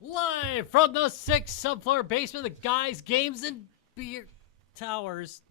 Live from the 6th subfloor basement of the Guys, Games, and Beer Towers.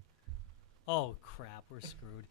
Oh, crap, we're screwed.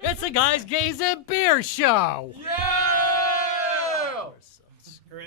It's the Guys, Games, and Beer Show! Yeah! We're so screwed.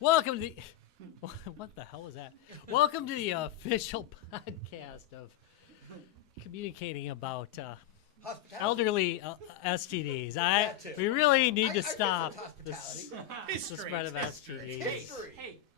Welcome to the... What the hell was that? Welcome to the official podcast of communicating about elderly STDs. We really need to stop the spread of STDs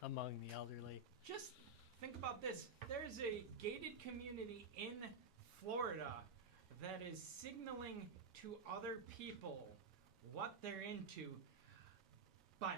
among the elderly. Just think about this. There's a gated community in Florida that is signaling to other people what they're into by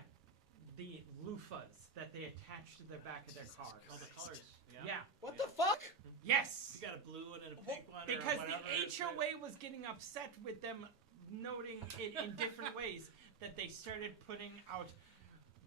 the loofahs that they attach to the back of their cars. Oh, the colors. Yeah. What the fuck? Yes. You got a blue one and a pink one. Because or the whatever. HOA was getting upset with them noting it in different ways that they started putting out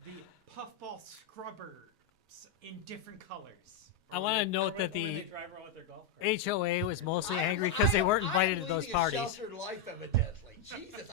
the puffball scrubbers in different colors. I want to note that When the they drive around with their golf cart. HOA was mostly angry because they weren't invited to those parties. I'm leading a sheltered life, evidently. Jesus,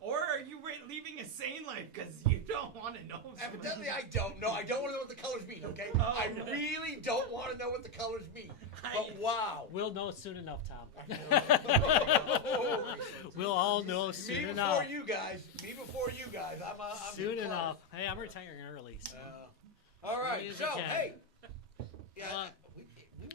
Or are you leaving a sane life because you don't want to know? evidently I don't know. I don't want to know what the colors mean, okay? Oh, I no. really don't want to know what the colors mean. But wow. We'll know soon enough, Tom. Holy We'll all know soon Me enough. before you guys. Me before you guys. I'm Soon close. enough. Hey, I'm retiring early. So. All right. Easy So, cat. hey. Yeah, Uh, we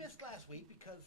missed last week because...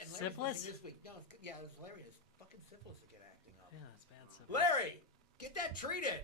And Larry's Syphilis? missing this week. No, yeah, it was Larry. It's fucking syphilis again acting up. Yeah, it's bad stuff. Larry, get that treated.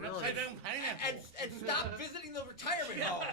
Really? And stop visiting the retirement homes.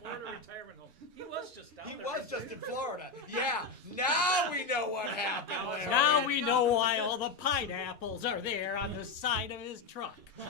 Florida retirement home. He was just down He there. was just in Florida. Yeah, now we know what happened, Larry. Now we know why all the pineapples are there on the side of his truck. Yeah,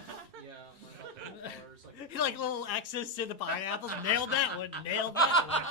like all the colors. Like, Like little X's to the pineapples. Nailed that one. Nailed that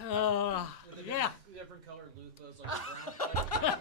one. Yeah. Different colored loofahs, like brown.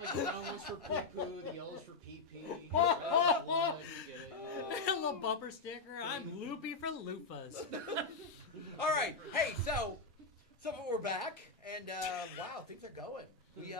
Like the brown ones for poo poo, the yellows for pee pee. A little bumper sticker. I'm loopy for loofahs. All right. Hey, so we're back, and wow, things are going. We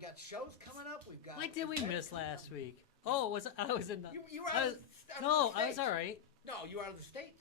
got shows coming up. We've got. What did we miss last week? Oh, I was in the. You were I out was, of the no, I States. was all right. No, you were out of the States.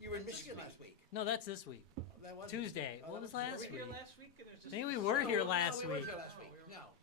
You were in Michigan last week. No, that's this week. That was Tuesday. Oh, What that was was last Were we here week? last week? And there's just Maybe we were here last we weren't week. here last week.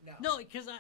No. No, because I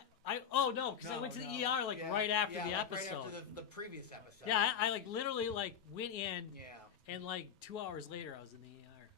went to the ER like right after the episode. Right after the previous episode. Yeah, I like literally like went in, Yeah. and like 2 hours later I was in the ER.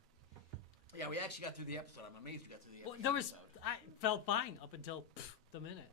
Yeah, we actually got through the episode. I'm amazed we got through the Well, episode. there was I felt fine up until the minute.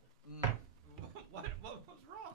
What was wrong?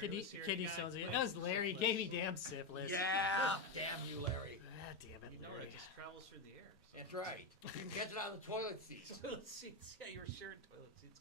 Kidney stones. That was Larry. Gave me damn syphilis. Yeah. Damn you, Larry. Ah, damn it, You know Larry. it just travels through the air. So. That's right. You can catch it on the toilet seat. Toilet seats. Yeah, you were sharing toilet seats.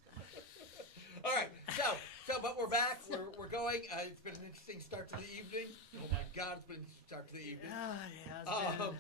All right. So, but we're back. We're going. It's been an interesting start to the evening. Oh my God, it's been an interesting start to the evening. Ah, yeah, it's been-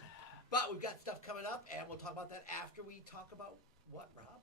But we've got stuff coming up, and we'll talk about that after we talk about what, Rob?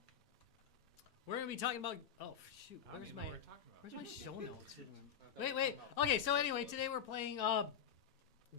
We're gonna be talking about. Oh shoot, I don't where's even my know what we're talking about. where's my show notes? Wait. Okay, so anyway, today we're playing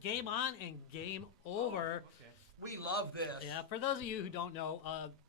Game On and Game Over. Oh, okay. We love this. Yeah, for those of you who don't know,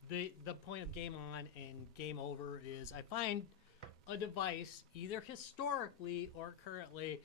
the point of Game On and Game Over is I find a device, either historically or currently,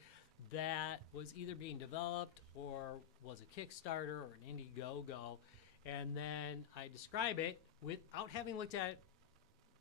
that was either being developed or was a Kickstarter or an Indiegogo, and then I describe it without having looked at it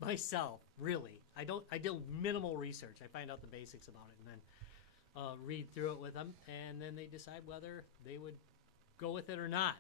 myself. Really, I do minimal research. I find out the basics about it and then read through it with them, and then they decide whether they would go with it or not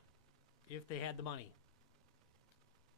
if they had the money.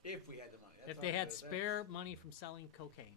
If we had the money. That's If they all had it is. spare money from selling cocaine.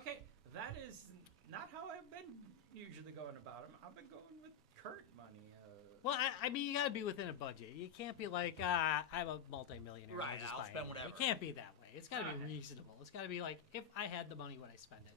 Okay, that is not how I've been usually going about them. I've been going with current money. Well, I mean, you got to be within a budget. You can't be like, I'm a multimillionaire. Right, I'll just I'll buy spend anything. whatever. It can't be that way. It's got to be Okay. reasonable. It's got to be like, if I had the money, would I spend it?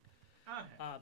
Okay.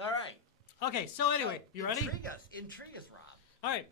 All right. Okay, so anyway, you ready? Intrigue us, Rob. All right.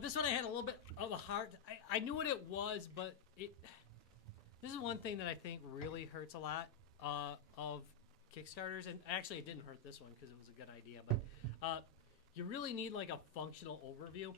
This one I had a little bit of a hard. I knew what it was, but this is one thing that I think really hurts a lot of Kickstarters, and actually it didn't hurt this one because it was a good idea. But you really need like a functional overview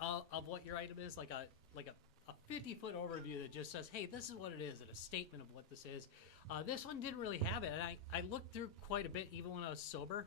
of what your item is, like a a 50-foot overview that just says, hey, this is what it is, and a statement of what this is. This one didn't really have it, and I looked through quite a bit, even when I was sober,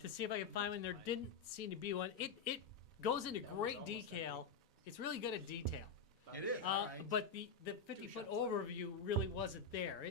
to see if I could find one. There didn't seem to be one. It goes into great detail. It's really good at detail. It is. All right. But the 50-foot overview really wasn't there.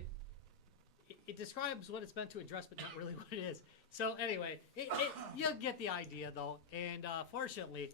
It describes what it's meant to address, but not really what it is. So anyway, you'll get the idea, though. And fortunately,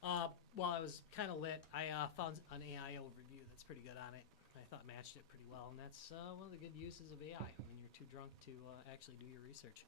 while I was kind of lit, I found an AI overview that's pretty good on it. I thought matched it pretty well, and that's one of the good uses of AI when you're too drunk to actually do your research.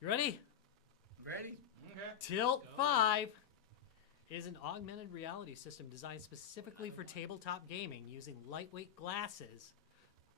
You ready? Ready? Okay. Tilt 5 is an augmented reality system designed specifically for tabletop gaming using lightweight glasses,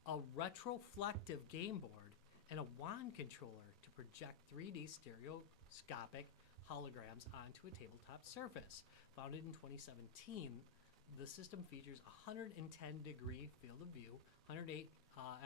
a retroflective game board, and a wand controller to project 3D stereoscopic holograms onto a tabletop surface. Founded in 2017, the system features a 110-degree field of view, 108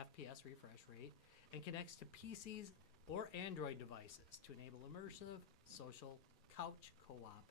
FPS refresh rate, and connects to PCs or Android devices to enable immersive social couch co-op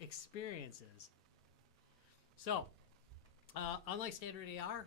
experiences. So, unlike standard AR,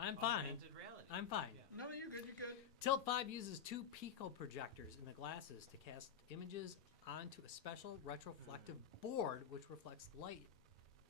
I'm fine. Augmented reality. I'm fine. Yeah. No, you're good. You're good. Tilt 5 uses 2 pico projectors in the glasses to cast images onto a special retroflective board which reflects light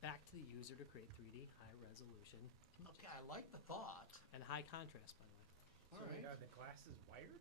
back to the user to create 3D high resolution Okay, I like the thought. and high contrast, by the way. All right. Are the glasses wired?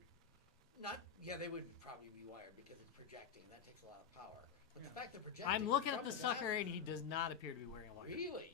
Yeah, they would probably be wired because it's projecting. That takes a lot of power. But the Yeah. fact they're projecting. I'm looking at from the sucker and he does not appear to be wearing a wire. Really?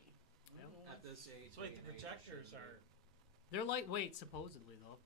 At this age. So wait, the projectors are They're lightweight, supposedly, though.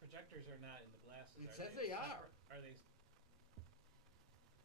projectors are not in the glasses. It are says they are. Are they?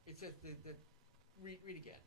It says read again.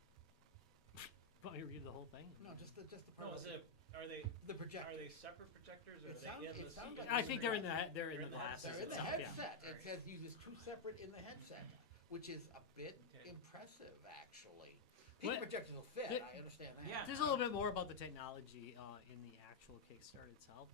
Want me to read the whole thing? No, just the part. No, is it? Are they? The projector. Are they separate projectors, or It are they in the? sounds like I think they're in the glasses. They're in the itself, yeah. headset. It says uses 2 separate in the headset, which is a bit Okay. impressive, actually. People What- projectors will fit. the- I understand that. Yeah. There's a little bit more about the technology in the actual Kickstarter itself.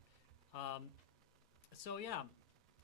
So yeah,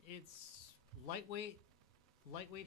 it's lightweight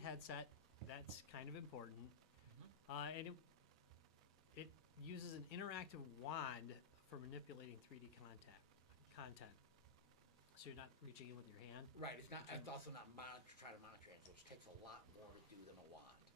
headset. That's kind of important, and it uses an interactive wand for manipulating 3D content. So you're not reaching in with your hand. Right. It's not. It's also not try to monitor it, which takes a lot more to do than a wand.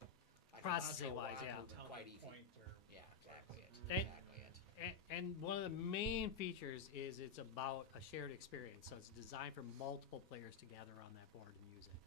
I can Processing monitor a wise, wand yeah. movement quite easy. Pointer. Yeah, exactly it. And- Exactly it. And one of the main features is it's about a shared experience. So it's designed for multiple players to gather on that board and use it.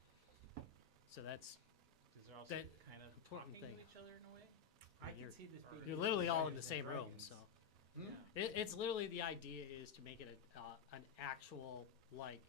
So that's Is there also That kind of important talking thing. to each other in a way? I can You're- see this being. you're literally all in the Dungeons same and room. Dragons. So Hmm? it's literally the idea is to make it an actual like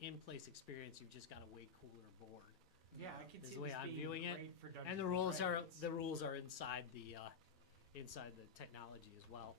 in-place experience. You've just got a way cooler board. Yeah, I can Is see the way this I'm being viewing it. great for Dungeons And the rules Dragons. are inside the technology as well.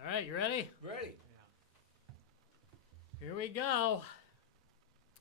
All right, you ready? Ready. Yeah. Here we go.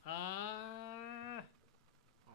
On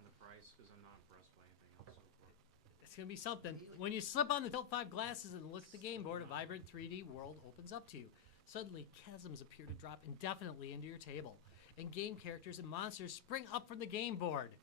the price, because I'm not impressed by anything else so far. It's gonna be something. When you slip on the Tilt 5 glasses and look at the game board, a vibrant 3D world opens up to you. Suddenly, chasms appear to drop indefinitely into your table, and game characters and monsters spring up from the game board.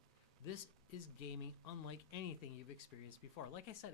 This is gaming unlike anything you've experienced before. Like I said,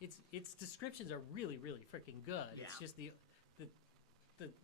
its descriptions are really, really freaking good. It's Yeah. just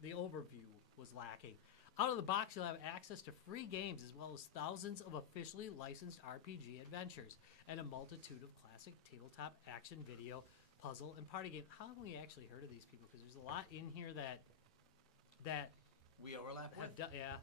the overview was lacking. Out of the box, you'll have access to free games as well as thousands of officially licensed RPG adventures and a multitude of classic tabletop action, video, puzzle, and party game. How have we actually heard of these people? Because there's a lot in here that We overlap with. have done. Yeah.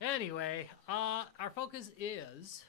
Anyway, our focus is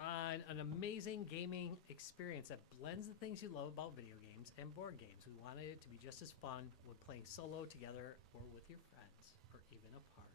on an amazing gaming experience that blends the things you love about video games and board games. We wanted it to be just as fun when playing solo, together, or with your friends, or even apart.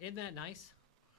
Isn't that nice?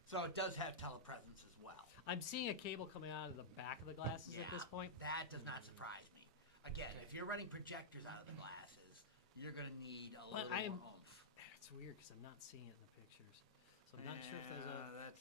So it does have telepresence as well. I'm seeing a cable coming out of the back of the glasses at this point. That does not surprise me. Again, if you're running projectors out of the glasses, you're going to need a Well, little more oomph. It's weird because I'm not seeing it in the pictures. So I'm not sure if there's a...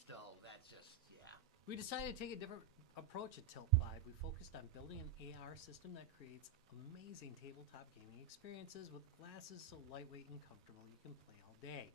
That's just, yeah. We decided to take a different approach at Tilt 5. We focused on building an AR system that creates amazing tabletop gaming experiences with glasses so lightweight and comfortable you can play all day.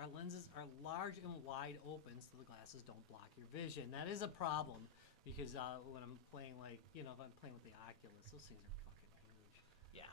our lenses are large and wide open, so the glasses don't block your vision. That is a problem because when I'm playing, if I'm playing with the Oculus, those things are fucking huge. Yeah.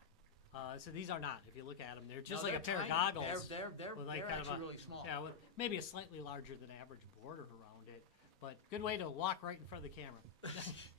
So these are not. If you look at them, they're just No, like a they're pair of tiny. goggles. They're with like kind of actually a- really small. Yeah, with maybe a slightly larger than average border around it, but good way to walk right in front of the camera.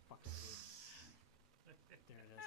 Fucking idiot. There it is.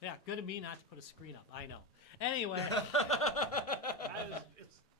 Yeah, good of me not to put a screen up. I know. Anyway,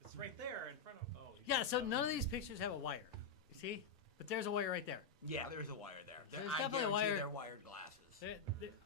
It's right there in front of. Oh. yeah. So none of these pictures have a wire. You see? But there's a wire right there. Yeah, there's a wire there. There's I definitely a guarantee wire. They're wired glasses.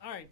All right.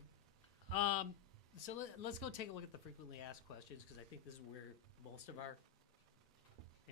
So let's go take a look at the frequently asked questions because I think this is where most of our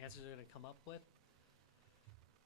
answers are going to come up with.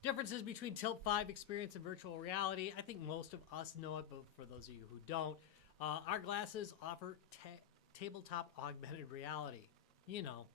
Differences between Tilt 5 experience and virtual reality. I think most of us know it, but for those of you who don't, our glasses offer tabletop augmented reality. You know,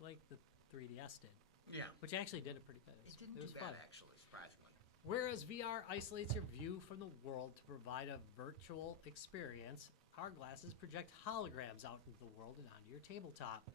like the 3DS did, Yeah. which actually did it pretty good. It didn't It was do fun. bad, actually, surprisingly. Whereas VR isolates your view from the world to provide a virtual experience, our glasses project holograms out into the world and onto your tabletop.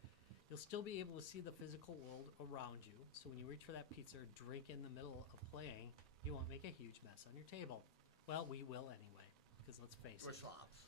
You'll still be able to see the physical world around you, so when you reach for that pizza or drink in the middle of playing, you won't make a huge mess on your table. Well, we will anyway, because let's face We're it. slobs.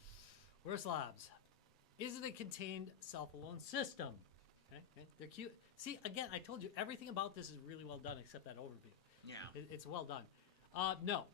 We're slobs. Is it a contained self-alone system? Okay. They're cute. See, again, I told you, everything about this is really well done except that overview. Yeah. It's well done. No.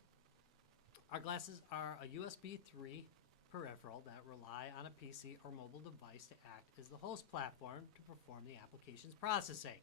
Our glasses are a USB 3 peripheral that rely on a PC or mobile device to act as the host platform to perform the application's processing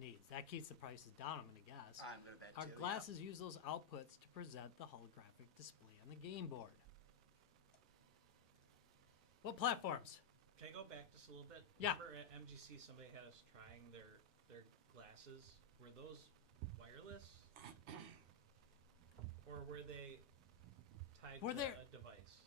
needs. That keeps the prices down, I'm going to guess. I'm good at that, Our too. glasses use those outputs to present the holographic display on the game board. What platforms? Can I go back just a little bit? Yeah. Remember at MGC somebody had us trying their glasses. Were those wireless? Or were they tied Were to they- a device?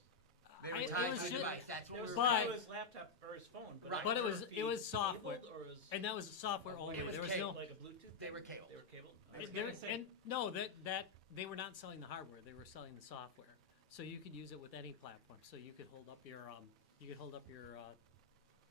They were it tied was to a ju- device. That's It what was we were But- tied to his laptop or his phone, but, Right. But it were was- it it was software. cabled or was And that was software only. It was There was cable. no. like a Bluetooth? They thing? were cabled. They were cabled. I It- was there- gonna say, and no, that they were not selling the hardware; they were selling the software. So you could use it with any platform. So you could hold up your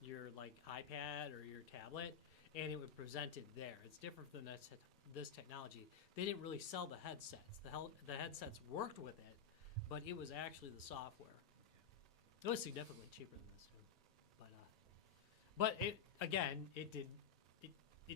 your like iPad or your tablet, and it would present it there. It's different than this technology. They didn't really sell the headsets. The headsets worked with it, but it was actually the software. It was significantly cheaper than this one, but it again it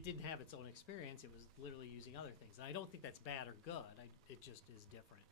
didn't have its own experience. It was literally using other things. And I don't think that's bad or good. It just is different.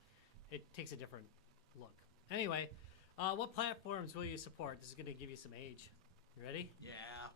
It takes a different look. Anyway, what platforms will you support? This is going to give you some age. You ready? Yeah.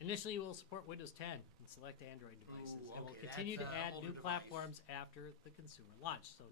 Initially, we'll support Windows 10 and select Android devices, Ooh, and we'll okay, continue to that's, add older new device. platforms after the consumer launch. So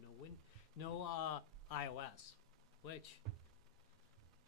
no iOS, which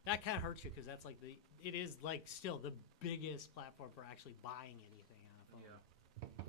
that kind of hurts you because that's like it is like still the biggest platform for actually buying anything on a phone. Yeah.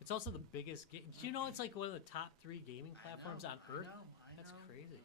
It's also the biggest. Do you know it's like one of the top 3 gaming platforms on Earth? I That's know. crazy.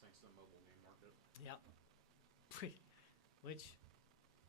Thanks to the mobile game market. Yep. Which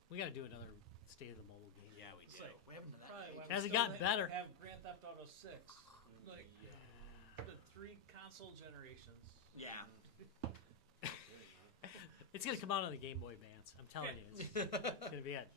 we got to do another state of the mobile game. Yeah, we It's do. like- We haven't done that. Probably yet. why we Has it still gotten better? Have Grand Theft Auto 6. Like, the 3 console generations. Yeah. It's gonna come out on the Game Boy Advance. I'm telling you, it's gonna be it.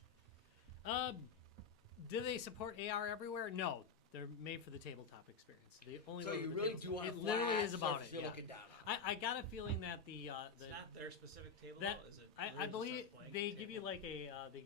Do they support AR everywhere? No, they're made for the tabletop experience. The only So way you with the really do tabletop- want it a literally flat is about surface it. you're Yeah. looking down on. I got a feeling that the It's not their specific table, that though? Is it? I really just a believe blank they table? give you like a they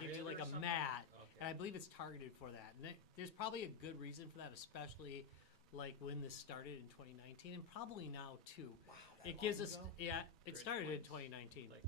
give you like Or a something? mat, Okay. and I believe it's targeted for that. And there's probably a good reason for that, especially like when this started in 2019, and probably now too. Wow, that It gives long us ago? it Grid started in points. 2019. Like-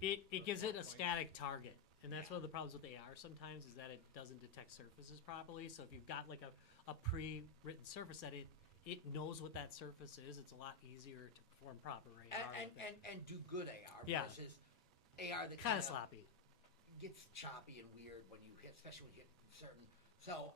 It gives it a points. static target, and that's one of the problems with AR sometimes is that it doesn't detect surfaces properly. So if you've got like a pre-written surface that it knows what that surface is, it's a lot easier to perform proper AR. with it. And do good AR Yeah. versus AR that Kind of sloppy. gets choppy and weird when you hit, especially when you hit certain. So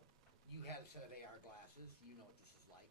you had a set of AR glasses. You know what this is like.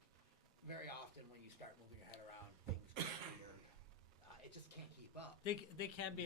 Very often when you start moving your head around, things go weird. It just can't keep up. They can be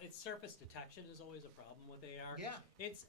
its surface detection is always a problem with AR. Yeah. It's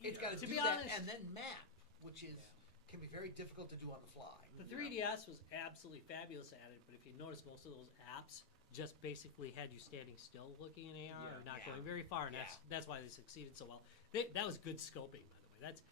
It's got to to do be that honest, and then map, which is can be very difficult to do on the fly. the 3DS was absolutely fabulous at it, but if you notice, most of those apps just basically had you standing still looking in AR or not Yeah. going very far, and Yeah. that's why they succeeded so well. That was good scoping, by That's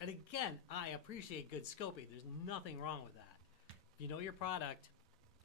and again, I appreciate good scoping. There's nothing wrong with that. If you know your product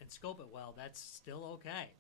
and scope it well, that's still okay.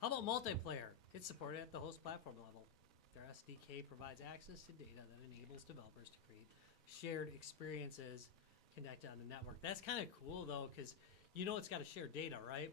How about multiplayer? It's supported at the host platform level. Their SDK provides access to data that enables developers to create shared experiences connected on the network. That's kind of cool though, because it's got to share data, right?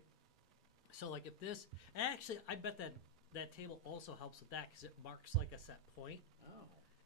So like if this, actually, I bet that table also helps with that because it marks like a set point, Oh.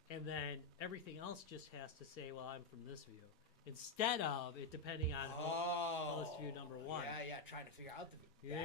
and then everything else just has to say, well, I'm from this view, instead of it depending on host view number one. Yeah, trying to figure out the view. Yeah.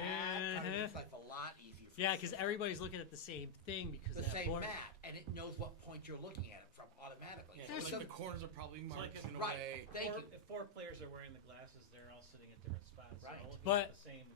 That kind of makes life a lot easier. For Yeah, the because system. everybody's looking at the same thing because the that same board- map, and it knows what point you're looking at it from automatically. Yeah, There's so some- like the corners are probably marked like a- in a Right. way. Thank you. If 4 players are wearing the glasses, they're all sitting at different spots. Right. So all looking But- at the same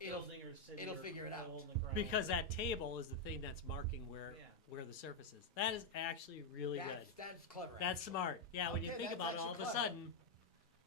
It'll- building or city it'll or figure it out. hole in the ground. because that table is the thing that's marking where Yeah. the surface is. That is actually really good. That's clever. That's actually. smart. Yeah, when you Okay, think that's about it, all of actually a clever. sudden,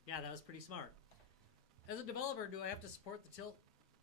yeah, that was pretty smart. As a developer, do I have to support the Tilt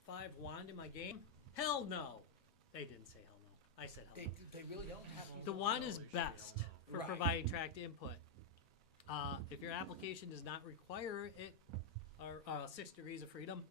5 wand in my game? Hell no. They didn't say hell no. I said hell no. They really don't have The to. wand is They should be best hell no. for Right. providing tracked input. If your application does not require it, or 6 degrees of freedom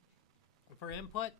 for input,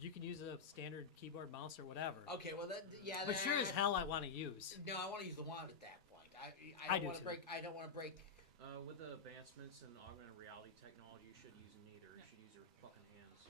you can use a standard keyboard, mouse, or whatever. Okay, well, yeah. But sure as that- hell, I want to use. No, I want to use the wand at that point. I I do don't want too. to break. I don't want to break. With the advancements in augmented reality technology, you should use neither. You should use your fucking hands.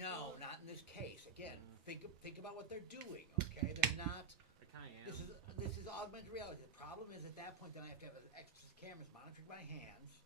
No, not in this case. Again, think about what they're doing. Okay, they're not. I kind of am. This is augmented reality. The problem is at that point, then I have to have extra cameras monitoring my hands,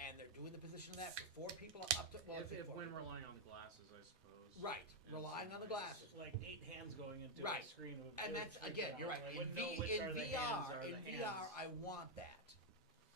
and they're doing the position of that for 4 people up to. Well, if four when people. relying on the glasses, I suppose. Right, In relying some on the ways. glasses. It's like 8 hands going into Right. a screen. And that's again, you're right. I In, wouldn't know which in are the VR, hands or in the VR, hands. I want that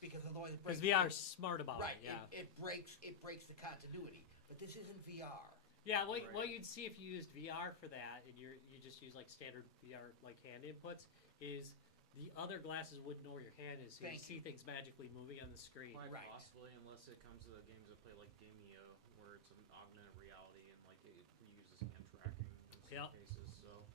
because otherwise it Because breaks. VR is smart about right. it, yeah. It breaks the continuity. But this isn't VR. Yeah, what Right. you'd see if you used VR for that, and you just use like standard VR like hand inputs, is the other glasses wouldn't know where your hand is, so you Thank see things magically moving on the screen. Quite Right. possibly, unless it comes to the games that play like Gameo, where it's an augmented reality and like it uses hand tracking in some Yep. cases. So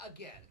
Again,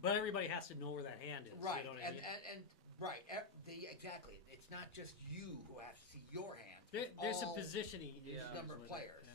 But everybody has to know where that hand is. right, You know what I mean? and right. Exactly. It's not just you who has to see your hands. There's some all positioning. Yeah. issues number of with players. It.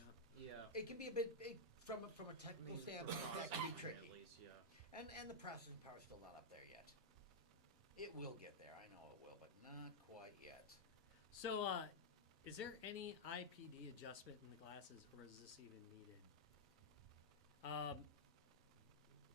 yeah, It can be a bit from a technical maybe for standpoint. That can be processing tricky. at least. Yeah. And the processing power is still not up there yet. It will get there. I know it will, but not quite yet. So, is there any IPD adjustment in the glasses, or is this even needed?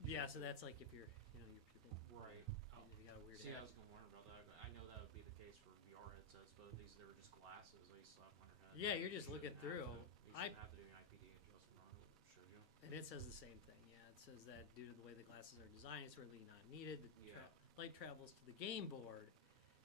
Yeah, so that's like if you're, your pupil. Right. If you got a weird See, I head. was gonna wonder about that. I know that would be the case for VR headsets, but these they were just glasses. They slap on your head. Yeah, you're just You looking shouldn't have through. to- You I- shouldn't have to do an IPD adjustment on it, should you? And it says the same thing. Yeah, it says that due to the way the glasses are designed, it's really not needed. The Yeah. light travels to the game board.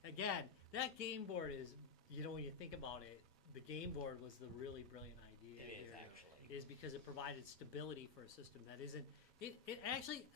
Again, that game board is, when you think about it, the game board was the really brilliant idea here. Is because it provided stability for a system that isn't. It actually,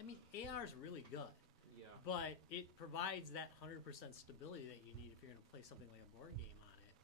AR is really good, Yeah. but it provides that 100% stability that you need if you're going to play something like a board game on it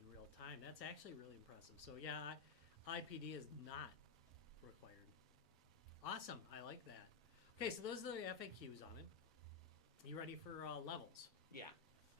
in real time. That's actually really impressive. So yeah, IPD is not required. Awesome, I like that. Okay, so those are the FAQs on it. You ready for levels? Yeah.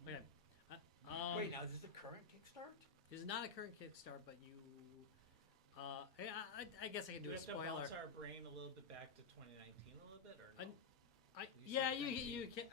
Okay. Wait, now is this a current Kickstart? This is not a current Kickstart, but you. I guess I can do we a have to spoiler. bounce our brain a little bit back to 2019 a little bit, or no? Yeah, said you 19. can.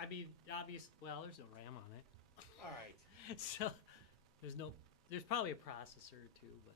Obvious. Well, there's no RAM on it, All right. so there's probably a processor or two, but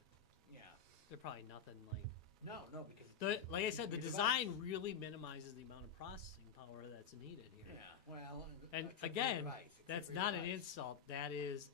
Yeah. they're probably nothing like. No, because Like I said, the Your design really minimizes the amount of processing power that's needed here. Yeah. Well, And except for your again, device, except that's for your not an device. insult. That is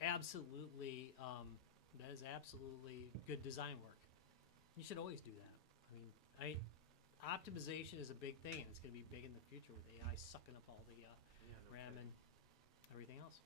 absolutely good design work. You should always do that. Optimization is a big thing, and it's going to be big in the future with AI sucking up all the Yeah. no RAM kidding. and everything else.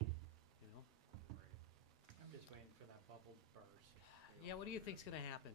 Right. I'm just waiting for that bubble burst. Yeah, what do you think's going to happen?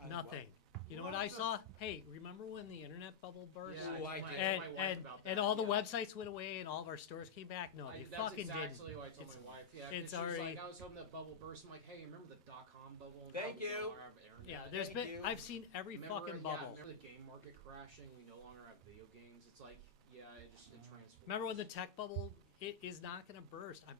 I- Nothing. You know Well, what I the- saw? Hey, remember when the internet bubble burst? Yeah, Ooh, I told did. my And wife and, about and that, all the yeah. websites went away and all of our stores came back? No, they That's fucking exactly didn't. what I told It's- my wife. Yeah, it's she was already- like, I was hoping that bubble burst. I'm like, hey, remember the .com bubble? Thank How we no you. longer have internet? Yeah, there's Thank been. you. I've seen every Remember, fucking yeah, bubble. remember the game market crashing? We no longer have video games. It's like, Yeah, it transforms. Remember when the tech bubble? It is not going to burst. I'm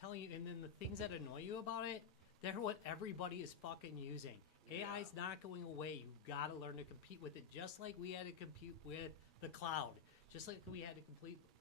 telling you. And then the things that annoy you about it, they're what everybody is fucking using. AI is not going away. You've got to learn to compete with it, just like we had to compete with the cloud, just like we had to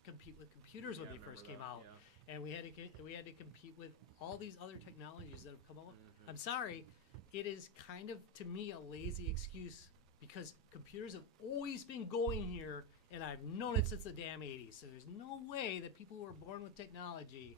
compete with computers when they first came out, and we had to compete with all these other technologies that have come out. Mm-hmm. I'm sorry, it is kind of, to me, a lazy excuse because computers have always been going here, and I've known it since the damn 80s. So there's no way that people who are born with technology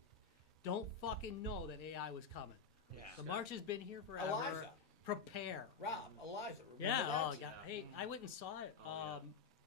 don't fucking know that AI was coming. Yeah. The march has been here forever. Eliza. Prepare. Rob, Eliza. Yeah. Remember Oh that? god. Hey, I went and saw it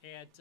at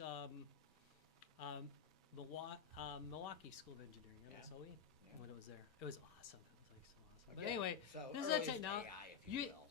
Milwaukee School of Engineering, MSOE, when it was there. It was awesome. It was like so awesome. But anyway, so this is that earliest technology. AI, if you will.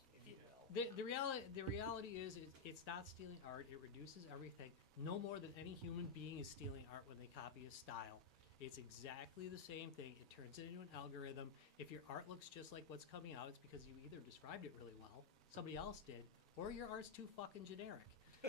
The reality is it's not stealing art. It reduces everything. No more than any human being is stealing art when they copy a style. It's exactly the same thing. It turns it into an algorithm. If your art looks just like what's coming out, it's because you either described it really well, somebody else did, or your art's too fucking generic.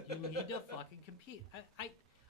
You need to fucking compete.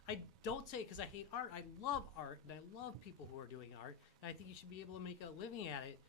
I don't say it because I hate art. I love art, and I love people who are doing art, and I think you should be able to make a living at it,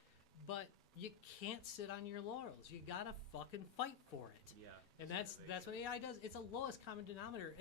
but you can't sit on your laurels. You gotta fucking fight for it. Yeah. And that's what AI does. It's a lowest common denominator.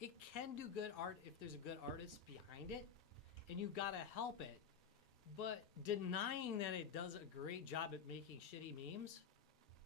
It can do good art if there's a good artist behind it, and you've got to help it. But denying that it does a great job at making shitty memes,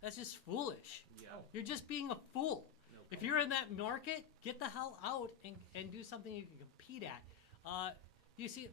that's just foolish. Yeah. You're just being a fool. No If you're in that market, get the hell out and do something you can compete at. You see,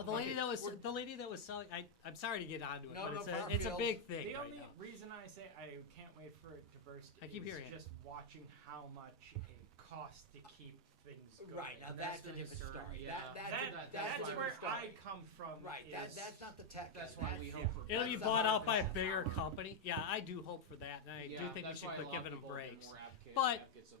the lady that was selling. I'm sorry to get onto it, No, but no, it's a big thing. The right only now. reason I say I can't wait for it to burst I keep is hearing it. just watching how much it costs to keep things going. Right, now And that's that's a the different concern, story. yeah. That's That's a different where story. I come from. Right, is- that's not the tech. That's why we hope for. It'll be That's the bought out by a hard bigger power. company. Yeah, I do hope for that, and I do think we that's should why quit lot of giving them people have been breaks. more But- advocates of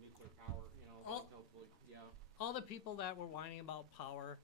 nuclear power, you know, All- like hopefully, yeah. All the people that were whining about power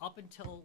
up until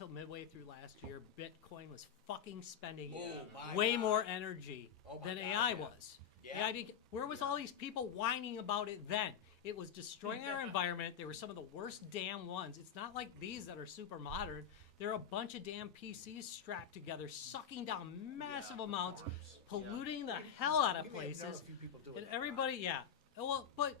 midway through last year, Bitcoin was fucking spending Oh, my way God. more energy Oh, my than God, AI yeah. was. Yeah. AI didn't, where was all these people whining about it then? It was destroying our environment. They were some of the worst damn ones. It's not like these that are super modern. They're a bunch of damn PCs strapped together, sucking down massive amounts, polluting the hell out of We may have known places. a few people doing And that. everybody, yeah. Well, but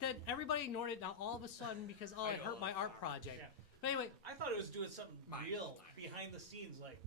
then everybody ignored it. Now all of a sudden, because it hurt my art project. Yeah. But anyway, I thought it was doing something Mine. real behind the scenes, like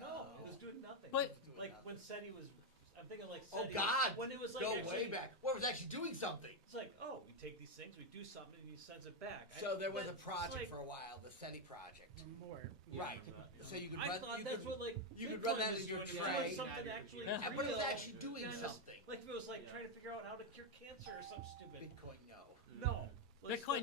no, it was doing nothing. But- like when SETI was, I'm thinking like Oh SETI. God! When it was like Go actually, way back. Well, it was actually doing something. It's like, oh, we take these things, we do something, and he sends it back. So there was a It's project like- for a while, the SETI project. more. Right. So you could I run. thought you that's could, what like you could Bitcoin run that was in your doing. It was tray. doing something actually Yeah. but it was real. actually doing Yeah, just- something. Like if it was like Yeah. trying to figure out how to cure cancer or something stupid. Bitcoin, no. No. Bitcoin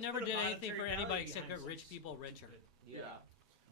never put a did anything for monetary anybody value except behind get rich something people richer. stupid. Yeah.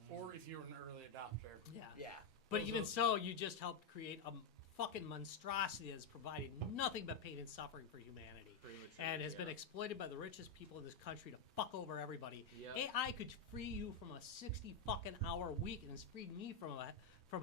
Or if you're an early adopter. Yeah. Yeah. But Those even are- so, you just helped create a fucking monstrosity that has provided nothing but pain and suffering for humanity. Pretty much. And has been exploited by the richest people in this country to fuck over everybody. Yep. AI could free you from a 60 fucking hour week and has freed me from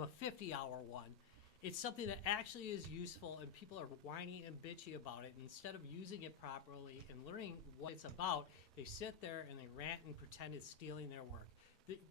a 50-hour one. It's something that actually is useful, and people are whining and bitchy about it. And instead of using it properly and learning what it's about, they sit there and they rant and pretend it's stealing their work.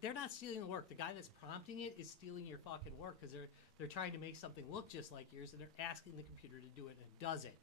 They're not stealing the work. The guy that's prompting it is stealing your fucking work because they're trying to make something look just like yours, and they're asking the computer to do it, and it does it.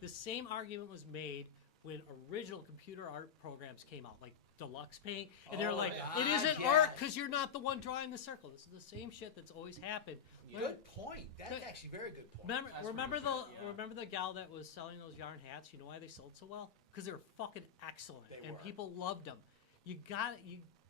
The same argument was made when original computer art programs came out, like Deluxe Paint, and they're Oh, like, yeah. it isn't Yes. art because you're not the one drawing the circle. This is the same shit that's always happened. Good point. That's Good. actually a very good point. Remember, That's remember pretty the good, yeah. remember the gal that was selling those yarn hats? You know why they sold so well? Because they were fucking excellent, They and were. people loved them. You got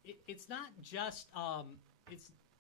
it. It's not just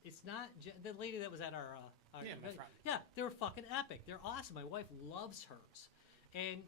it's not the lady that was at our Yeah, my friend. yeah, they were fucking epic. They're awesome. My wife loves hers, and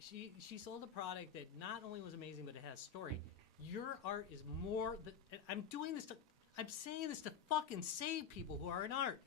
she sold a product that not only was amazing, but it has story. Your art is more than. I'm doing this to. I'm saying this to fucking save people who are in art.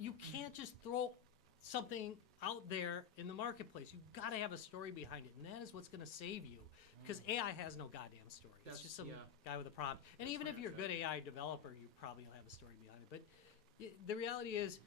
You can't just throw something out there in the marketplace. You've got to have a story behind it, and that is what's going to save you. Because AI has no goddamn story. It's That's- just some yeah. guy with a prompt. And even if you're a good AI developer, you probably will have a story behind it. But the reality is,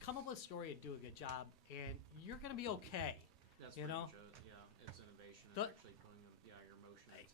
come up with a story and do a good job, and you're going to be okay. That's you pretty know? much it. Yeah, it's innovation. The- It's actually putting your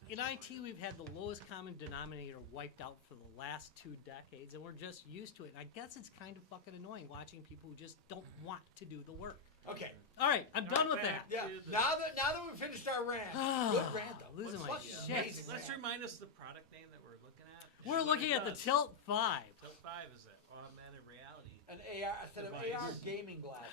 in IT, we've had the lowest common denominator wiped out for the last 2 decades, and we're just used to it. And I guess it's kind of fucking annoying watching people who just don't want to do the work. Okay. All right, I'm done with that. Yeah. Now that we've finished our rant, good rant though. Losing my Fucking shit. amazing Let's rant. remind us the product name that we're looking at. We're What looking it at the does. Tilt 5. Tilt 5 is it? Augmented reality. An AR, a set of Device. AR gaming glasses.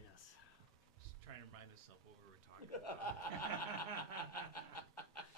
Yes. Just trying to remind myself what we were talking about.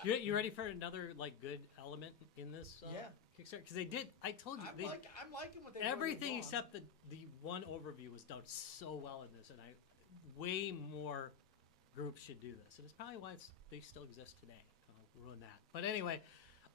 You ready for another like good element in this Yeah. Kickstarter? Because they did. I told you I'm they, liking what they everything except the one overview was done so well in this, and way more groups should do this, and it's probably why they still exist today. I'll ruin that. But anyway,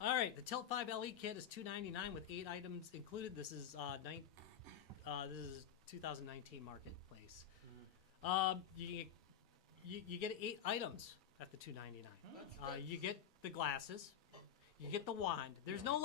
all right. The Tilt 5 LE kit is $299 with 8 items included. This is this is 2019 marketplace. You get 8 items at the $299. You get the glasses, you get the wand. There's no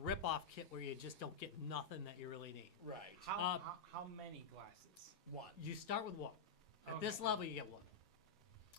rip off kit where you just don't get nothing that you really need. Right. How many glasses? One. You start with 1. At this level, you get 1.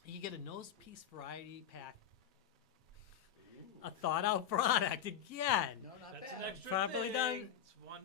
You get a nose piece variety pack. A thought out product again. No, not That's bad. an extra Properly thing. done. It's one.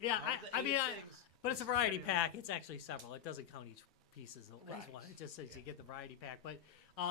Yeah, Of the I mean, 8 things. but it's a variety pack. It's actually several. It doesn't count each piece as Right. one. It just says you get the variety pack. But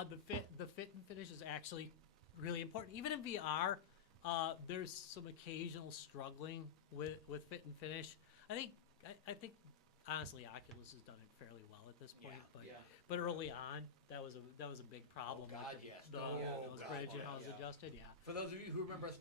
the fit and finish is actually really important. Even in VR, there's some occasional struggling with fit and finish. I think honestly, Oculus has done it fairly well at this point. But early on, that was a big problem. God, with yes. the Oh, nose God, bridge and yeah, how it's yeah. adjusted. Yeah. For those of you who remember us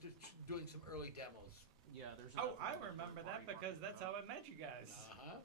doing some early demos. Yeah, there's. Oh, enough I of them remember for that party because market, that's though. how I met you guys. Uh-huh.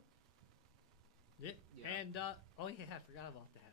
Yeah. And oh yeah, I forgot about that.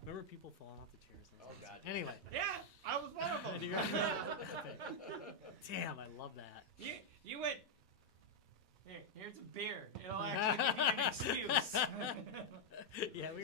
Remember people falling off the chairs? Oh, God. Anyway. Yeah, I was one of them. Do you remember that? Damn, I love that. You went. Here's a beer. It'll actually give you an excuse. Yeah,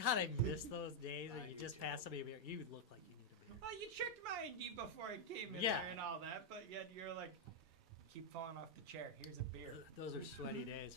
God, I miss those days when I you do just too. pass somebody a beer. You look like you need a beer. Well, you checked my ID before I came in Yeah. there and all that, but yet you're like, keep falling off the chair. Here's a beer. Those are sweaty days.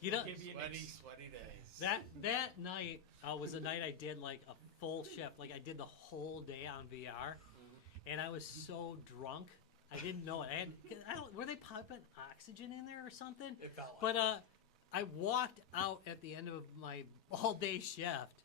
You know, Give you an Sweaty days. that night was the night I did like a full shift. Like I did the whole day on VR, and I was so drunk. I didn't know it. Were they pumping oxygen in there or something? It felt like But I walked out at the end of my all-day shift,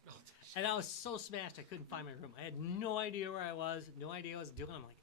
and I was so smashed I couldn't find my room. I had no idea where I was, no idea what I was doing. I'm like,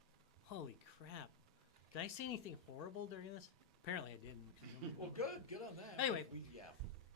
holy crap. Did I say anything horrible during this? Apparently I didn't. Well, good on that. Anyway. Yeah.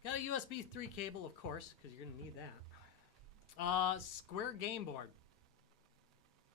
Got a USB 3 cable, of course, because you're going to need that. Square game board.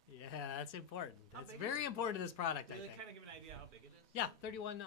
Yeah, that's important. How It's big very important to this product, I Do they think. kind of give an idea how big it is? Yeah, 31.5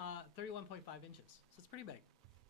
inches. So it's pretty big.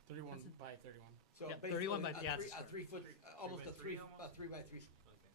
31 by 31. So Yeah, basically 31 by- a yeah, three, it's a 3 foot, almost a 3 3 almost? a 3 by 3 Okay.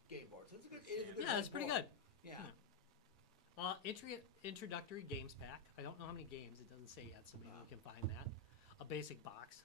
game board. So it's a good. It is a good Yeah, it's size pretty board. good. Yeah. Introductory games pack. I don't know how many games. It doesn't say yet, so maybe we can find that. A basic box.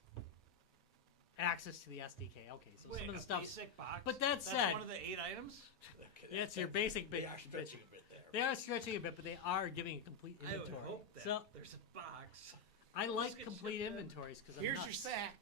Access to the SDK. Okay, so Wait, some of the a stuff. basic box? But that That's said, one of the 8 items? Okay, yeah, it's your basic They bit. are stretching a bit there. They are stretching a bit, but they are giving a complete I would inventory. hope that So there's a box. I like get complete shipped in. inventories because Here's your sack.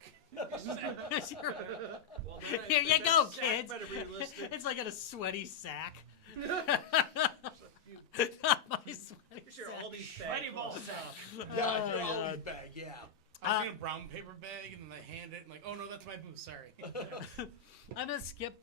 Here's your Well, then Here you that go, sack kids. better be realistic. It's like in a sweaty sack. Not my sweaty Here's your sack. Aldi Sweaty bag ball full of sack. stuff. Yeah, Oh, your God. Aldi bag. Yeah. I was in a brown paper bag, and then they hand it, and like, oh no, that's my booth. Sorry. I'm gonna skip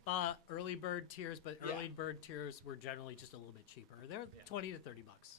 early bird tiers, but Yeah. early bird tiers were generally just a little bit cheaper. They're Yeah. 20 to 30 bucks.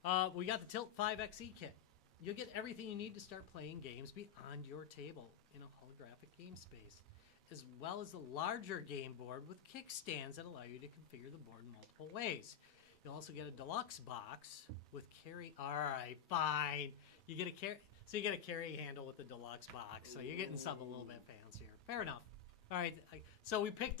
So we got the Tilt 5 XE kit. You'll get everything you need to start playing games beyond your table in a holographic game space, as well as a larger game board with kickstands that allow you to configure the board in multiple ways. You'll also get a deluxe box with carry. All right, fine. You get a carry. So you get a carry handle with the deluxe box. So you're getting something a little bit fancier. Fair enough. All right. So we picked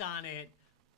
on it,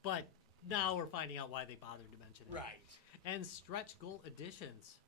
but now we're finding out why they bothered to mention it. Right. And stretch goal additions.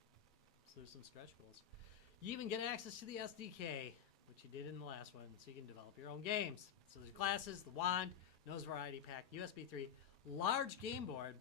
So there's some stretch goals. You even get access to the SDK, which you did in the last one, so you can develop your own games. So there's glasses, the wand, nose variety pack, USB 3, large game board,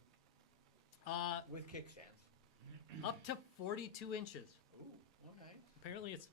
With kickstands. up to 42 inches. Ooh. Okay. Apparently it's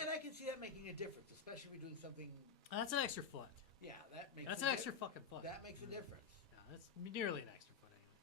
And I can see that making a difference, especially when you're doing something. that's an extra foot. Yeah, that makes. That's a an extra dif- fucking foot. That makes a difference. Yeah, that's nearly an extra foot anyway.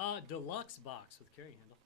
Deluxe box with carry handle.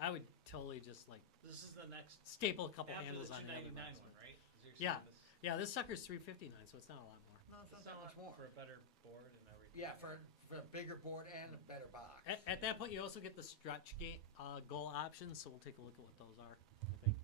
I would totally just like This is the next staple a couple after handles the on the other $2.99 box. one, right? Is you're Yeah. saying this- Yeah, this sucker's $3.59, so it's not a lot more. No, it's not It's that not much more. for a better board and everything. Yeah, for a bigger board and a better box. At that point, you also get the stretch game goal options, so we'll take a look at what those are. I think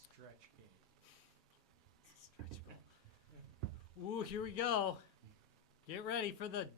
Stretch game. stretch goal. Ooh, here we go. Get ready for the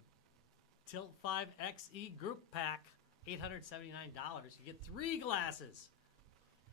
Tilt 5 XE group pack. $879. You get 3 glasses.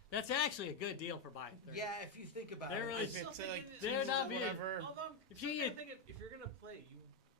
That's actually a good deal for buying 30. Yeah, if you think about They're it. really- If it's like They're two not or being- whatever. Although, If you I get- think if you're gonna play,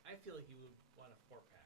I feel like you would want a 4-pack.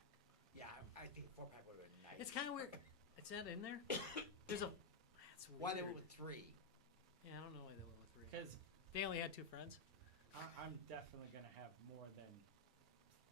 Yeah, I think a 4-pack would have been nice. It's kind of weird. It's not in there. There's a. That's weird. Why they went with 3? Yeah, I don't know why they went with 3. Because They only had 2 friends. I'm definitely gonna have more than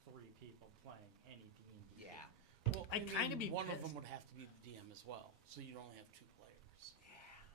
3 people playing any D&D. Yeah. Well, I'd kinda be one of pissed. them would have to be the DM as well, so you'd only have 2 players.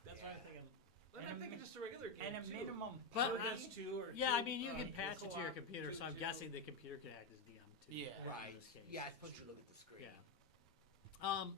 That's what I'm thinking. And I'm a thinking mi- just a regular game And a too. minimum But- Two party. against 2 or Yeah, two, I mean, you can two patch it to your co-op, computer, so I'm 2-2. guessing the computer can act as DM too. Yeah. in Right. this case. Yeah, it's once you look at the screen. Yeah.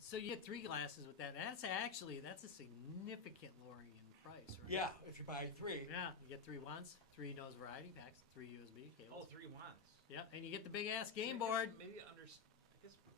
So you get 3 glasses with that. That's a significant lowering in price, right? Yeah, if you buy 3. Yeah, you get 3 wands, 3 nose variety packs, 3 USB Oh, cables. 3 wands. Yeah, and you get the big ass game I guess board, Maybe I guess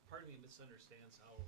part of me misunderstands how.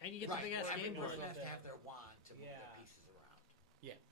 and you get Right. the big ass Every game board board. person has to that. have their wand to move Yeah. their pieces around.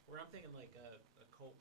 Where I'm thinking like a coat.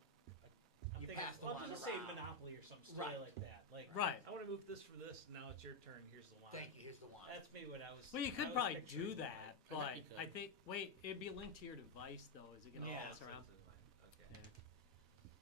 I'm You thinking, pass the I'll wand just say around. Monopoly or something silly Right. like that. Like, Right. I want to move this for this. Now it's your turn. Here's the wand. Thank you. Here's the wand. That's maybe what I was. Well, you I could was probably picturing, do that, I but bet you could. I think it'd be linked to your device though. Is it going to Yeah, pass so around? it's in line. Okay.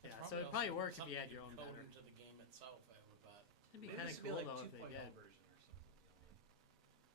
Yeah, It's so it probably works if something you had your own code better. into the game itself, I would bet. It'd be Maybe kind this of would be cool like though if they 2.0 did. version or something.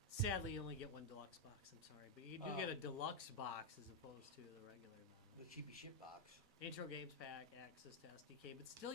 Sadly, you only get 1 deluxe box. I'm sorry, but you do Oh. get a deluxe box as opposed to the regular model. The cheapy shit box. Intro games pack, access to SDK, but still,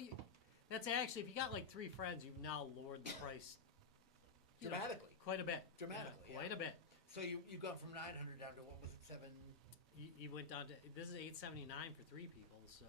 that's actually if you got like 3 friends, you've now lowered the price Dramatically. quite a bit. Dramatically, quite a bit. So you got from 900 down to, what was it, 7? You went down to this is $879 for 3 people, so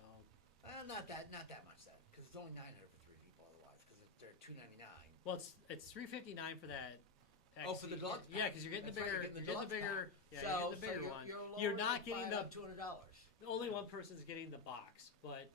Not that much then, because it's only 900 for 3 people otherwise, because they're $299. well, it's $359 for that. Oh, for the deluxe Yeah, pack. because you're getting the That's right, bigger. you're You're getting getting the the bigger. Yeah, you're getting the bigger one. You're not getting the. $200. Only one person's getting the box, but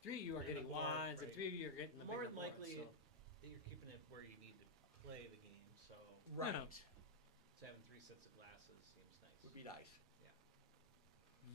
3 of you are And getting the board, wands, and right. 3 of you are getting the More bigger than likely, board, that you're keeping it where you need to play the game. So Right. Yeah. having 3 sets of glasses seems nice. Would be nice. so.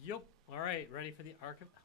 Yep. All right, ready for the archive? Oh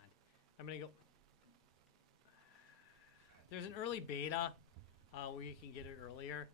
my god, I'm gonna go. There's an early beta where you can get it earlier.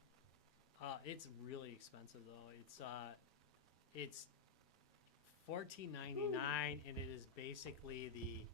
It's really expensive though. It's $14.99, and it is basically the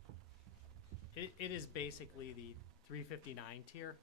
$359 tier.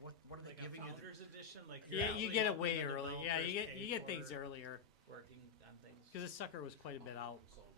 What are they Like a giving you? founders edition, like Yeah, you're you actually get it helping way the early. Yeah, you developers get pay things for earlier working on things. because this sucker was quite a bit out. Sold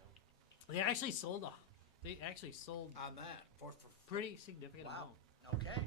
out. They actually sold On that. For pretty significant Wow. amount. Okay.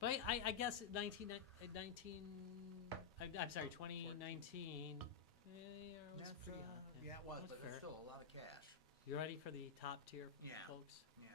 But I guess at 2019. Yeah, it was pretty hot. Yeah, it was, That's but fair. it's still a lot of cash. You ready for the top tier, Yeah. folks? Yeah.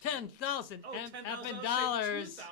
$10,000 Oh, $10,000, effing I dollars. was saying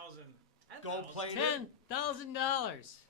$2,000. Gold plate. $10,000.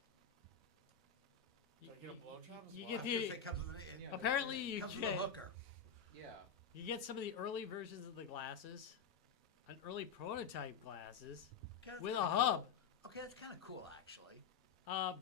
Do I get a blowjob as You well? get the. Yeah. Apparently, you comes with a get hooker. Yeah. you get some of the early versions of the glasses, an early prototype glasses Okay, that's with a kinda hub. cool. Okay, that's kind of cool, actually.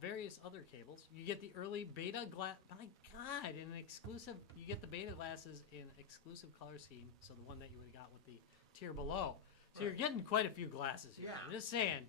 Various other cables. You get the early beta glass. My God, in an exclusive. You get the beta glasses in exclusive color scheme. So the one that you would have got with the tier below. So you're Right. getting quite a few glasses here. Yeah. I'm just saying.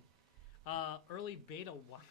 Early beta wand.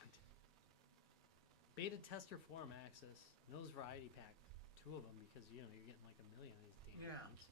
Beta tester form access. Nose variety pack. 2 of them because you're getting like a million of these damn Yeah. things.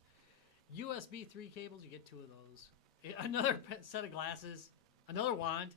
USB 3 cables. You get 2 of those. Another set of glasses. Another wand.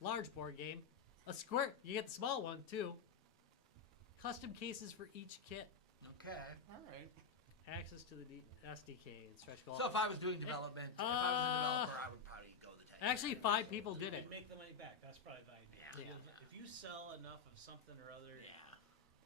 Large board game. A squirt. You get the small one too. Custom cases for each kit. Okay. All right. Access to the SDK and stretch goal. So if I was doing development, if I was a developer, I would probably go the tech. Actually, 5 people did it. You make the money back. That's probably the idea. Yeah. If you sell enough of something or other, Yeah.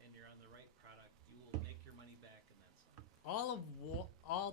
and you're on the right product, you will make your money back, and that's All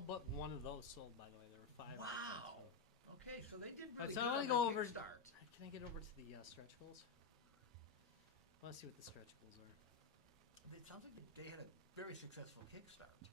but one of those sold. By the way, there were 5. Wow. Okay, so they did really So good I wanna on go their over- Kickstart. can I get over to the stretch goals? I want to see what the stretch goals are. It sounds like they had a very successful Kickstart.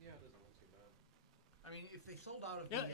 Yeah, it doesn't look too bad. I mean, if they sold out of Yeah,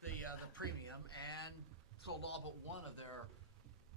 the premium and sold all but one of their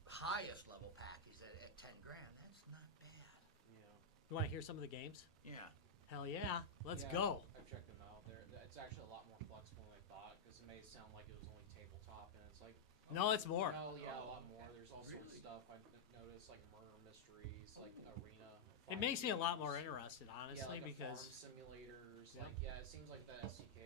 highest level package at 10 grand, that's not bad. Yeah. You want to hear some of the games? Yeah. Hell yeah, let's Yeah, go. I've checked them out. It's actually a lot more flexible than I thought, because it may sound like it was only tabletop, and it's like... No, it's more. No, yeah, a lot Oh, more. There's all sorts of really? stuff I've noticed, like murder mysteries, like arena. It makes me a lot more fight interested, games. honestly, Yeah, like because farm simulators. Yeah. Like, yeah, it seems like the SDK,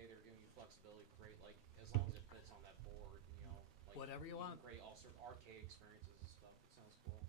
they're giving you flexibility to create, like, as long as it fits on that board, you know. Like, Whatever you want. Create all sorts of arcade experiences and stuff. It sounds cool.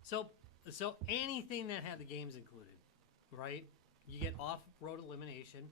so anything that had the games included, right? You get off-road elimination,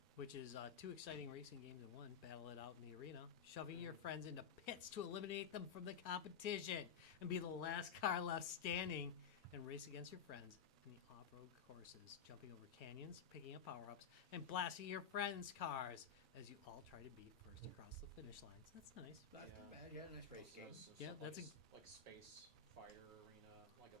which is 2 exciting racing games in one. Battle it out in the arena, shoving your friends into pits to eliminate them from the competition, and be the last car left standing, and race against your friends in the off-road courses, jumping over canyons, picking up power-ups, and blasting your friends' cars as you all try to be first across the finish lines. That's nice. Not too Yeah. bad. Yeah, nice race Also, game. Yeah, that's a- like space fighter arena, like a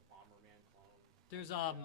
Bomberman clone. There's Yeah.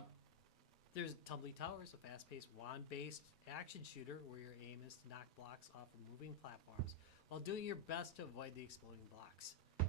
There's Tumbly Towers, a fast-paced wand-based action shooter where your aim is to knock blocks off of moving platforms while doing your best to avoid the exploding blocks. So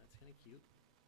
that's kind of cute.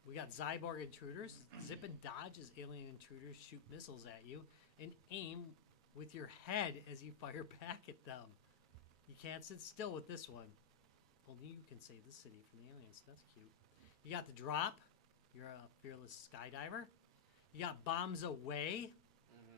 We got Zyborg Intruders. Zip and dodge as alien intruders shoot missiles at you and aim with your head as you fire back at them. You can't sit still with this one. Only you can save the city from the aliens. That's cute. You got the Drop. You're a fearless skydiver. You got Bombs Away. Mm-hmm.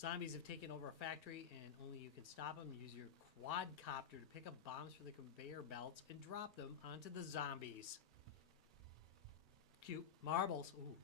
Zombies have taken over a factory, and only you can stop them. Use your quadcopter to pick up bombs from the conveyor belts and drop them onto the zombies. Cute. Marbles. Ooh.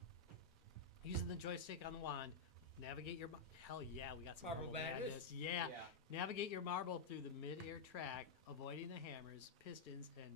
Using the joystick on the wand. Navigate your... Hell yeah, we got some Marble marble madness? madness. Yeah. Navigate your marble through the mid-air track, avoiding the hammers, pistons, and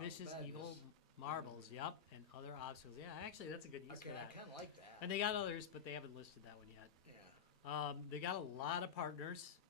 vicious Madness. evil marbles. Yep, and other obstacles. Yeah, actually, that's a good use Okay, for I that. kind of like that. And they got others, but they haven't listed that one yet. Yeah. They got a lot of partners.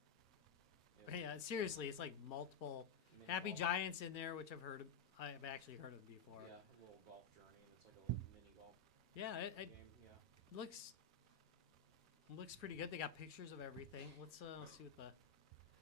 Yeah, seriously, it's like multiple Mini Happy golf. Giants in there, which I've actually heard of before. Yeah, a little golf journey, and it's like a little mini golf Yeah, it game. Yeah. looks pretty good. They got pictures of everything. Let's see what the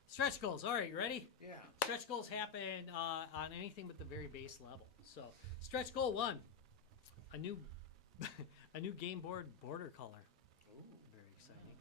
stretch goals. All right, you ready? Yeah. Stretch goals happen on anything but the very base level. So, stretch goal 1, a new a new game board border color. Ooh. Very exciting.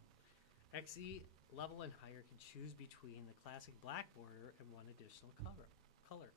XE level and higher can choose between the classic black border and one additional color.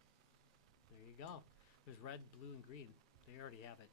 There you go. There's red, blue, and green. They already have it,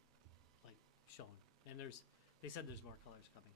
like, shown. And they said there's more colors coming.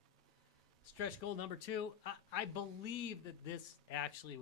Stretch goal number 2. I believe that this actually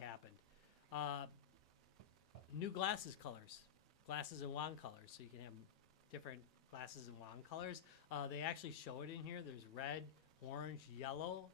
happened. New glasses colors. Glasses and wand colors. So you can have different glasses and wand colors. They actually show it in here. There's red, orange, yellow,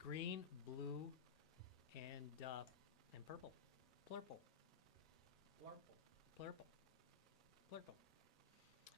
green, blue, and purple. Plurple.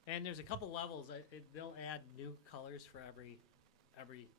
And there's a couple levels. They'll add new colors for every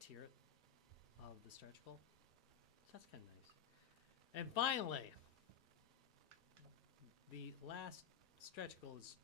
tier of the stretch goal. So that's kind of nice. And finally, the last stretch goal is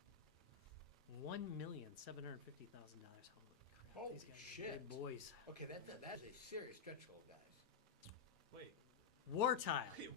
$1,750,000. Holy crap! Holy These guys are shit. good boys. Okay, that's a serious stretch goal, guys. Wait, War tile. 1.75?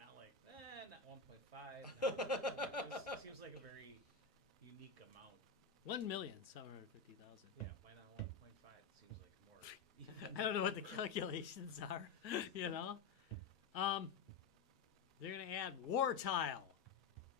Not like, not 1.5. This seems like a very unique amount. $1,750,000. Yeah, why not 1.5? It seems like more. I don't know what the calculations are. You know, they're gonna add War tile.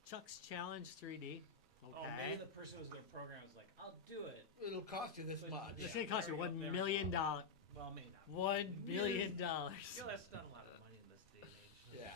Chuck's Challenge 3D. Okay. Oh, maybe the person who's going to program is like, I'll do it. It'll cost you this But- much. It's Yeah, gonna cost you there we $1 go. million. Well, maybe not. $1 billion. You know, that's not a lot of money in this day and age. Yeah.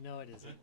No, it isn't.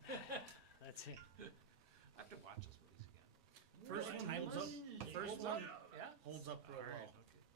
That's it. I have to watch those movies again. First one holds up. First one Yeah? holds up real All right, well. okay.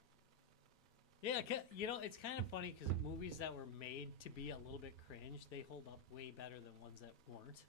Yeah, you know, it's kind of funny because movies that were made to be a little bit cringe, they hold up way better than ones that weren't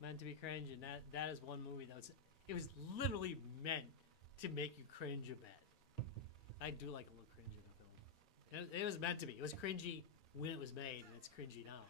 meant to be cringe. And that is one movie that was literally meant to make you cringe a bit. I do like a little cringe in a film. It was meant to be. It was cringy when it was made, and it's cringy now.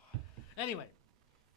Anyway,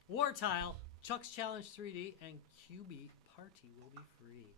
War tile, Chuck's Challenge 3D and QB Party will be free.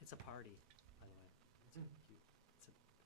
It's a party, by the way.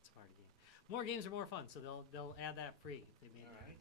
It's a party game. More games are more fun, so they'll add that free if they made All it. right.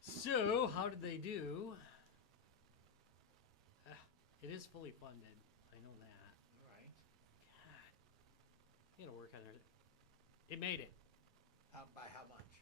So how did they do? It is fully funded. I know that. All right. God, you gotta work on it. It made it. By how much?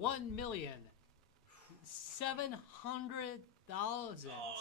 1,700,000. Oh,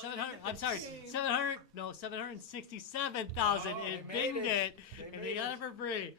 700. you I'm sorry. did the 700. No, 767,000. Oh, It they made binged it. it, They and made they got it. it for free.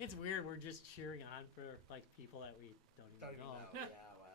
It's weird. We're just cheering on for like people that we don't even Don't even know. know. Yeah,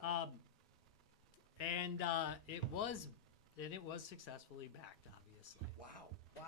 well. It was successfully backed, obviously. Wow. For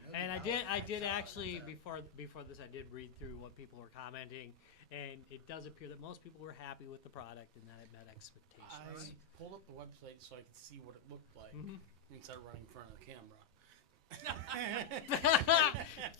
$1 million, And I did that's, actually that's before this I did read through what people were commenting, and it does appear that most people were happy with the product and that it met I expectations. pulled up the website so I could see what it looked like Mhm. instead of running in front of the camera.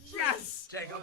Yes, Jacob.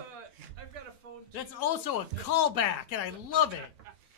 I've got a phone. that's too. also a callback, and I love it.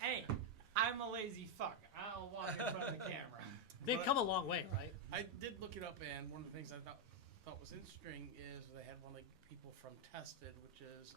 Hey, I'm a lazy fuck. I'll walk in front of the camera. They've come a long way, right? I did look it up, and one of the things I thought was interesting is they had one of the people from Tested, which is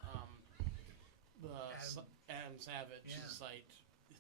Adam Savage. Yeah. Site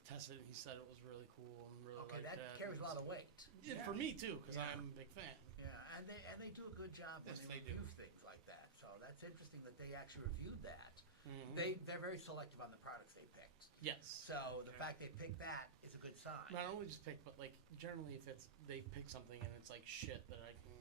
tested. He said it was really cool and really Okay, liked that it. carries a lot of weight. Yeah, for me too, because Yeah. I'm a big fan. Yeah, and they do a good job when Yes, they they do. review things like that. So that's interesting that they actually reviewed that. Mhm. They're very selective on the products they picked. Yes. So the fact they picked that is a good sign. Not only just pick, but like generally, if it's they pick something and it's like shit that I can.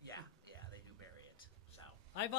Yeah, they do bury it. So I've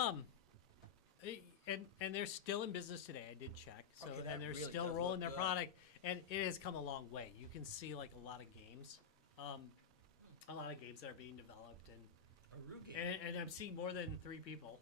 and they're still in business today. I did check. So Okay, that and they're really still does rolling look their good. product, and it has come a long way. You can see like a lot of games, a lot of games that are being developed, and I'm seeing more than 3 people.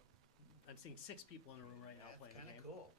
I'm seeing 6 people in a room right now that's playing kind the of game. cool.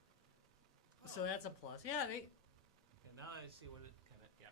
So that's a plus. Yeah, And now I see what it kind of. Yeah.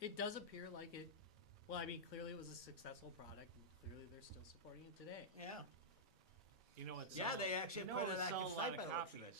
it does appear like it. Well, I mean, clearly it was a successful product, and clearly they're still supporting it today. Yeah. You know what's Yeah, they actually you put know an it's active sold a lot site of by the looks of copies. it.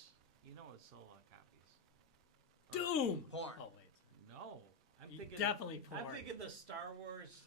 You know it's sold a lot of copies. Doom. Porn. Oh wait, No, I'm You- thinking definitely I'm porn. thinking the Star Wars,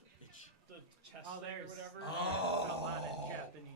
the chess Oh, thing or there's whatever. there's a lot of Japanese,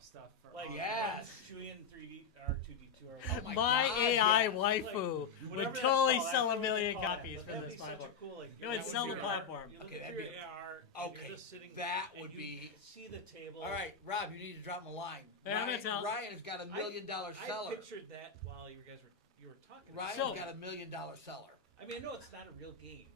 stuff for Like all Yes. Chewie in 3D or 2D2 or Oh whatever. my My God, AI yeah. waifu Whatever would that's totally called, I sell a forget what they million call that, copies but for that'd this be such a platform. cool, like, It you're would looking sell through the your AR platform. You're Okay, looking that'd through be- your AR, okay, and you're just sitting. that and would you be- see the table. All right, Rob, you need to drop him a line. Yeah, I'm gonna tell- Ryan has got $1 million I seller. pictured that while you guys were talking. Ryan's So- got $1 million seller. I mean, I know it's not a real game.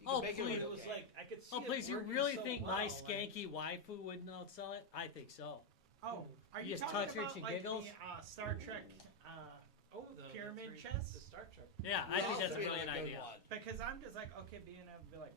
You Oh, can make it a please. But it real was game. like I could see. Oh it please, you working really so think well, my like- skanky waifu wouldn't outsell it? I think so. Oh, are You you just talking touch about it, she like giggles? the Star Trek? The Pyramid three- chess? The Star Trek. Yeah, I That'd think that's a also be brilliant good idea. one. Because I'm just like, okay, being able to be like,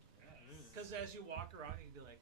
Because as you walk around, you'd be like.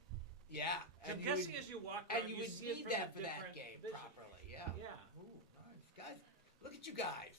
Yeah. I'm And you guessing would, as you walk around, and you would see it need from that a for that different game vision. properly. Yeah. Yeah. Ooh, nice. Guys, look at you guys.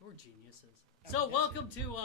We're geniuses. I'm So guessing. welcome to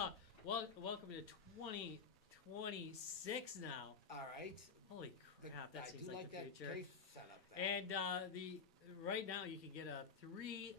2026 now. All right. Holy The- crap, that I seems do like like the that future. case setup there. And the right now you can get a three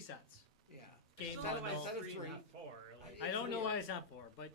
sets. Yeah. Game Set of bundle. set of three, three. not 4. Like, I don't know weird. why it's not 4, but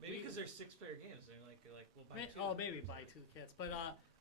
maybe because they're 6-player games. They're like we'll buy 2. maybe buy 2 kits. But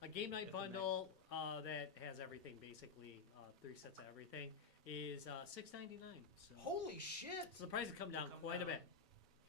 a game night At the bundle that has everything basically 3 sets of everything is $6.99. So Holy shit! the price has come down Come quite a down. bit.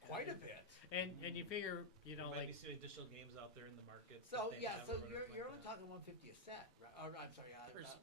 Quite a bit. And you figure There might like be some additional games out there in the market. So that they yeah, have so or whatever you're like only that. talking 150 a set, right? Oh, no, I'm sorry. Person.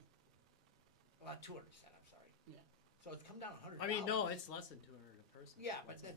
About 200 a set. I'm sorry. Yeah. So it's come down $100. I mean no, it's less than 200 a person. Yeah, but So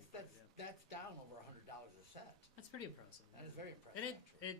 that's down over $100 a set. that's pretty impressive. That is very impressive. And actually.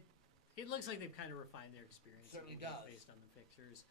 it looks like they've kind of refined their experience. a Certainly little bit does. based on the pictures.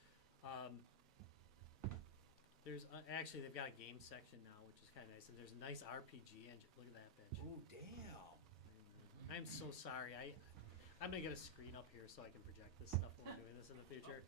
There's actually they've got a game section now, which is kind of nice, and there's a nice RPG engine. Look at that bitch. Ooh, damn. I'm so sorry. I'm gonna get a screen up here so I can project this stuff when we're doing this in the future.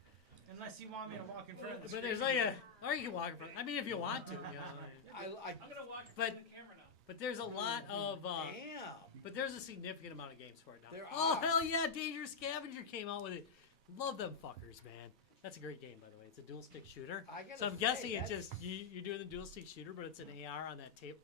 unless you want me to walk in front of the But there's like or you can walk in front. I mean, if you want to. You know. I I'm gonna walk in But- front of the camera now. But there's a lot of. damn. But there's a significant amount of games for it now. There Oh are. hell yeah! Dangerous Scavenger came out with it. Love them fuckers, man. That's a great game, by the way. It's a dual stick shooter. I gotta So I'm say, guessing it's that's- just you're doing the dual stick shooter, but it's an AR on that tape.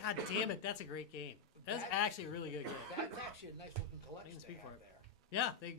God damn it, that's a great game. That's actually a really good game. That's actually a nice looking I collection can they speak for have it. there. Yeah, they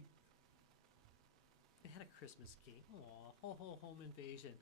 had a Christmas game. Aw, home invasion.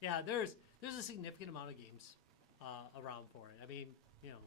Yeah, there's a significant amount of games around for it. I mean, you know,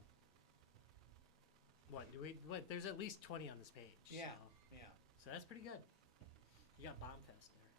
what? There's at least 20 on this page. Yeah, So, yeah. so that's pretty good. You got Bombfest there.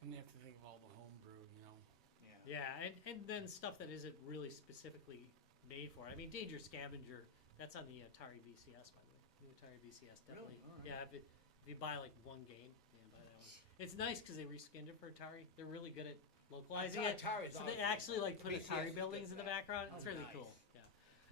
And you have to think of all the homebrew, you know. Yeah. Yeah, and then stuff that isn't really specifically made for it. I mean, Danger Scavenger, that's on the Atari VCS, by the way. The Atari VCS, definitely. Really? All right. Yeah, if you buy like one game, yeah, buy that one. It's nice because they reskinned it for Atari. They're really good at localizing it. Atari's So they always actually good. like put VCS Atari gets buildings in the that. background. Oh, It's really nice. cool. Yeah,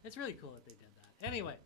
it's really cool that they did that. Anyway,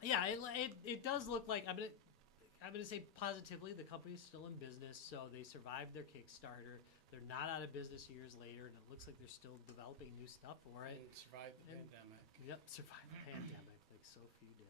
yeah, it does look like I'm gonna say positively the company's still in business, so they survived their Kickstarter. They're not out of business years later, and it looks like they're still developing new stuff for it. And survive the And- pandemic. Yep, survived the pandemic like so few did.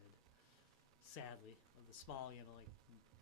Sadly, of the small, like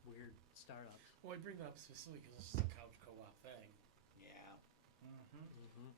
weird startups. Well, I bring that up specifically because this is a couch co-op thing. Yeah. Mm-hmm.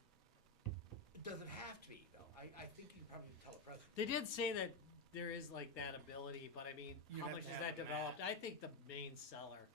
It doesn't have to be, though. I think you probably can tell a president. They did say that there is like that ability, but I mean, You how have much to is have that a developed? I think the main seller.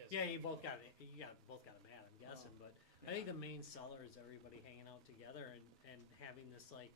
Is Yeah, you both got a mat, I'm guessing, but I think the main seller is everybody hanging out together and having this like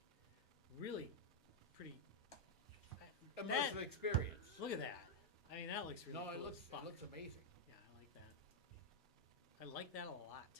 really pretty. Immersive experience. Look at that! I mean, that looks really No, cool. it as fuck. looks amazing. Yeah, I like that. I like that a lot.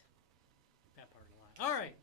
That part a lot. All right.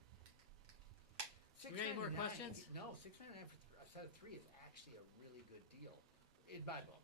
We got any more $6.99 questions? No, $6.99 for a set of 3 is actually a really good deal in my book.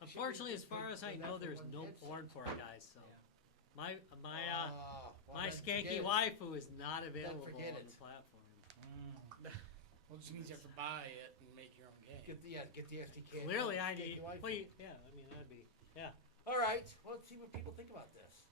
Unfortunately, as far as I Big know, for there's one no headset. porn for it, guys. So my Well, my then skanky forget it. waifu is not available on forget the it. platform. Well, it just means you have to buy it and make your own game. Get the SDK. Clearly, and I get need. your wife. Well, yeah, I mean that'd be. Yeah. All right. Well, let's see what people think about this.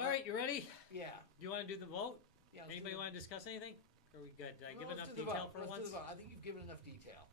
All right, you ready? Yeah. Do you want to do the vote? Yeah. let's Anybody do want to discuss anything? Or are we good? Did I the- give let's enough do the detail vote. for Let's once? do the vote. I think you've given enough detail.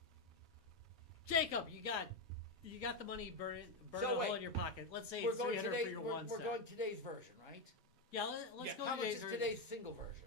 Jacob, you got the money burn So a hole wait. in your pocket. Let's say We're it's going 300 today. for your We're, one we're set. going today's version, right? Yeah, let's Yeah. go How much today's is version. today's single version?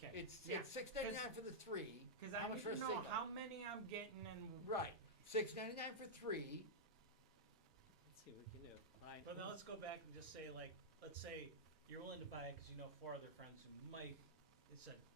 Okay. It's Yeah. it's $6.99 for the 3. Because How I much need for a to know single? how many I'm getting and Right. $6.99 for 3. Let's see what we can do. Fine. But now let's go back and just say, like, let's say you're willing to buy it because you know 4 other friends who might.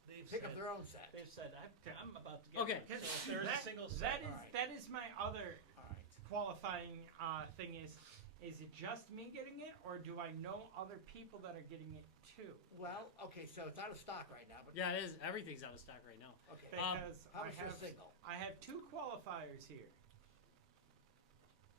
They've Pick said, up their own set. They've said I'm about to get. Okay. One. So if there's a single that set, is Alright. that is my other All right. qualifying thing is it just me getting it or do I know other people that are getting it too? Well, okay, so it's out of stock right now, but Yeah, it is. Everything's out of stock right now. okay. Because How I much for a have single? I have 2 qualifiers here.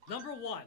Number one,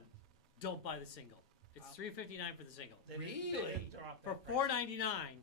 don't buy the single. It's $3.59 for the single. they Really? didn't drop For that price. $4.99,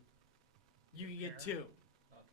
you can get 2. Okay.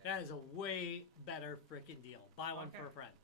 That is a way better freaking deal. Buy one for a Okay. friend.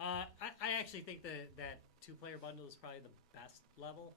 I actually think that 2-player bundle is probably the best level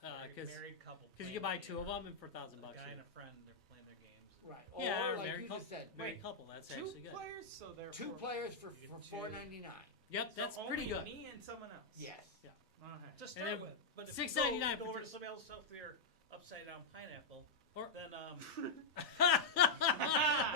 because married couple. you can buy 2 of them and for $1,000 A bucks. guy and a friend, they're playing their games. Right. Yeah, or or like married you couple. just said, Married Wait, couple. That's 2 actually good. players, so therefore 2 players for You get $4.99. Yep, that's so pretty only good. Me and someone else. Yes. Yeah. Okay. Just And start then with. But if $6.99 you for go over two- to somebody else's house with your upside down pineapple, Or- then Call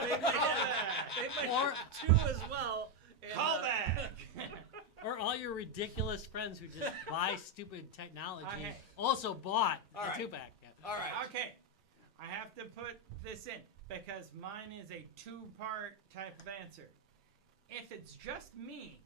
they might back. Or- have 2 as well. And, Call back. Or all your ridiculous friends who just buy stupid technology Okay. also bought All a right. 2-pack. Yeah. All right. Okay, I have to put this in because mine is a 2-part type of answer. If it's just me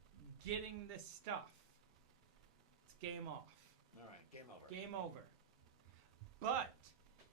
getting this stuff, it's game off. All right. Game over. Game over. But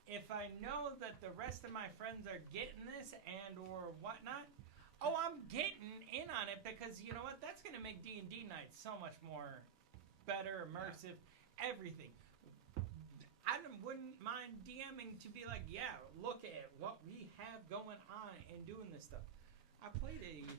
if I know that the rest of my friends are getting this and or whatnot, I'm getting in on it because you know what? That's going to make D&D nights so much more better, immersive, everything. I wouldn't mind DMing to be like, yeah, look at what we have going on and doing this stuff. I played a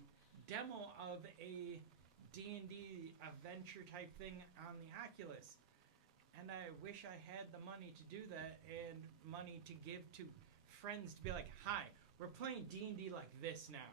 demo of a D&D adventure type thing on the Oculus. And I wish I had the money to do that and money to give to friends to be like, hi, we're playing D&D like this now.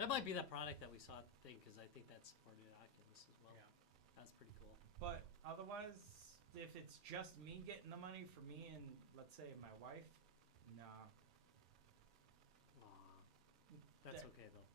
That might be the product that we saw at the thing because I think that's supported at Oculus as well. Yeah. That's pretty cool. But otherwise, if it's just me getting the money for me and, let's say, my wife, nah. Aw. That's That- okay though.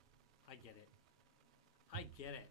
I get it. I get it.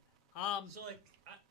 So like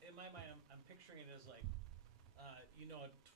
in my mind, I'm picturing it as like,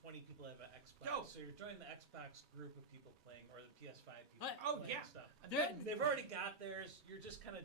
20 people have an Xbox. No. So you're joining the Xbox group of people playing, or the PS5 people Oh, playing yeah. stuff. They've already got theirs. You're just kind of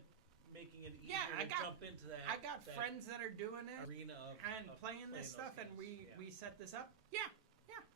making it easier to jump into that. I got that friends that are doing it arena and of playing this those stuff, and games. we set this up. Yeah.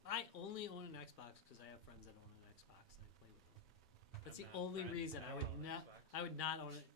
I only own an Xbox because I have friends that own an Xbox and I play with them. That's the I'm not only friends. reason I don't would own an not. Xbox. I would not own it.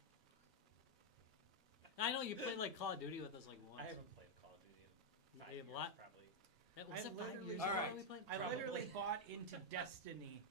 I know you played like Call of Duty with us like once. I haven't played Call of Duty in 5 Yeah, years, what? probably. That was it 5 literally- years All ago right. that we played? I Probably. literally bought into Destiny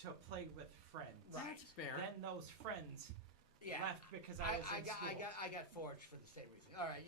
to play with friends. That's fair. Then those friends Yeah. left because I was in school. I got Forged for the same reason. All right,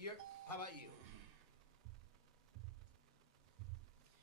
how about you?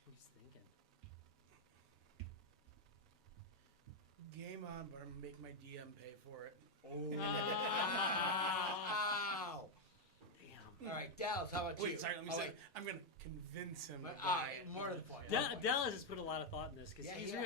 He's thinking. Game on, but I'm gonna make my DM pay for it. Oh. Damn. All right, Dallas, how about you? Wait, sorry, let me Oh, say. wait. I'm gonna convince him. But, to buy it. more to the point. Dallas has put a lot of thought in this because Yeah, he's. he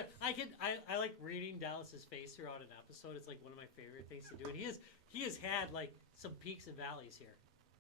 I like reading Dallas's face throughout an episode. It's like one of my favorite things to do, and he has had like some peaks and valleys here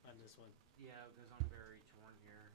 on this one. Yeah, because I'm very torn here.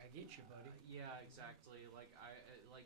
I get you, buddy. Yeah, exactly. Like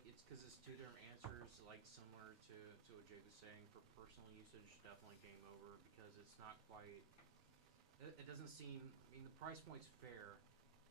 it's because it's two different answers. Like similar to what Jake was saying. For personal usage, definitely game over because it's not quite. It doesn't seem. I mean, the price point's fair.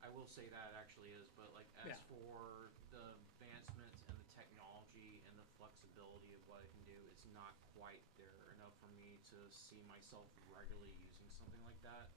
I will say that actually is, but like as for the advancements and the technology and the flexibility of what it can do, it's not quite there enough for me to see myself regularly using something like that.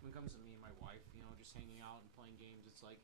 When it comes to me and my wife, just hanging out and playing games, it's like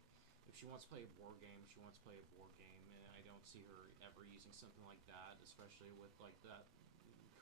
if she wants to play a board game, she wants to play a board game, and I don't see her ever using something like that, especially with like that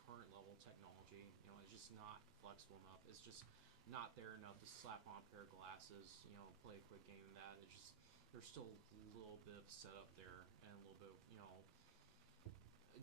current level technology. It's just not flexible enough. It's just not there enough to slap on a pair of glasses, play a quick game in that. It's just there's still a little bit of setup there and a little bit of,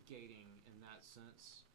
gating in that sense.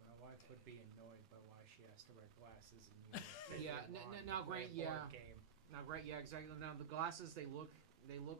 My wife would be annoyed by why she has to wear glasses and use a Yeah, fidget wand now to play great, a board yeah. game. Now, great, yeah, exactly. Now the glasses they look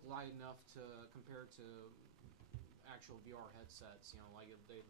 light enough to compare to actual VR headsets. Like they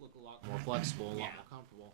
look a lot more flexible, a lot more comfortable.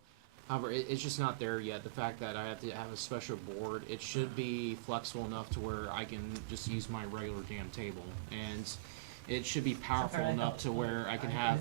However, it's just not there yet. The fact that I have to have a special board, it should be flexible enough to where I can just use my regular damn table, and it should be powerful enough to where I can have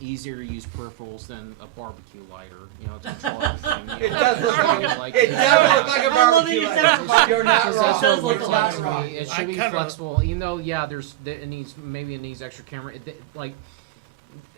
easier to use peripherals than a barbecue lighter, to control everything. It does look like it does look like a I love that barbecue. you said lighter. You're not Because wrong. that's It does what look it like looks a to wrong. me. It I should be kinda- flexible, even though it needs extra camera. Like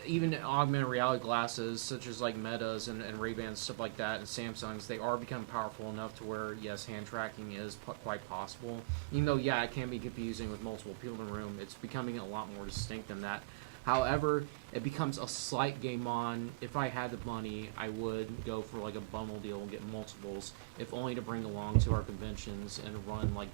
even augmented reality glasses, such as like Metas and Ray-Bans, stuff like that, and Samsungs, they are becoming powerful enough to where yes, hand tracking is quite possible. Even though it can be confusing with multiple people in the room, it's becoming a lot more distinct than that. However, it becomes a slight game on. If I had the money, I would go for like a bundle deal and get multiples, if only to bring along to our conventions and run like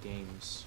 games,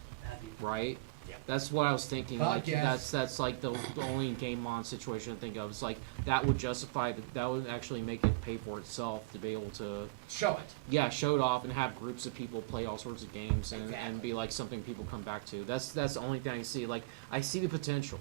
right? Yeah. That's what I was thinking. Like Yes. that's like the only game on situation I think of. It's like that would justify that would actually make it pay for itself to be able to Show it. show it off and have groups of people play all sorts of games and Exactly. be like something people come back to. That's the only thing I see. Like I see the potential.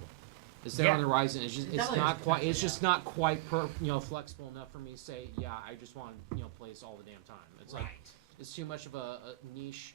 It's there on the horizon. It's just Definitely not has quite. potential, It's just not quite flexible enough for me to say I just want to play this all the damn time. It's like it's too much of a niche,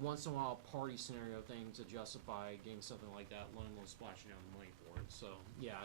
once in a while party scenario thing to justify getting something like that, let alone splashing down the money for it. So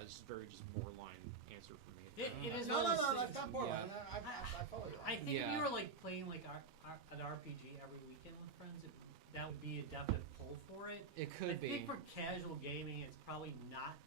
it's very just borderline answer for me. It is No, one no, of those no, that's things. not borderline. I follow you. I think if Yeah. you were like playing like an RPG every weekend with friends, that would be a definite pull for it. It I could think be. for casual gaming, it's probably not.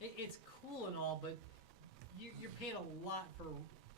It's cool and all, but you're paying a lot for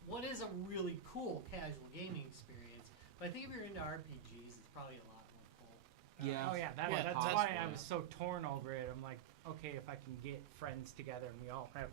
what is a really cool casual gaming experience. But I think if you're into RPGs, it's probably a lot more cool. Yeah. Oh yeah, Yeah, that's possible, why I yeah. was so torn over it. I'm like, okay, if I can get friends together and we all have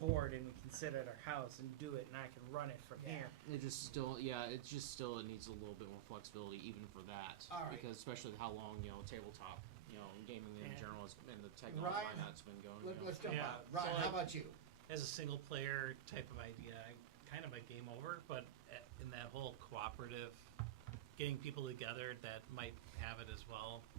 board and we can sit at our house and do it, and I can run it from here. It just still, it needs a little bit more flexibility even for that. All right. Because especially how long, tabletop, gaming in Yeah. general and the technology Ryan, behind that's been going. Let's jump Yeah, on it. Ryan, so, how like- about you? As a single player type of idea, kind of a game over, but in that whole cooperative, getting people together that might have it as well,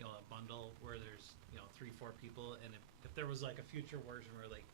a bundle where there's 3-4 people, and if there was like a future version where like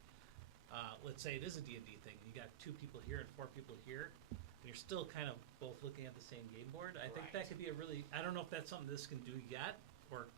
let's say it is a D&D thing, you got 2 people here and 4 people here, and you're still kind of both looking at the same game board. I think Right. that could be a really. I don't know if that's something this can do yet, or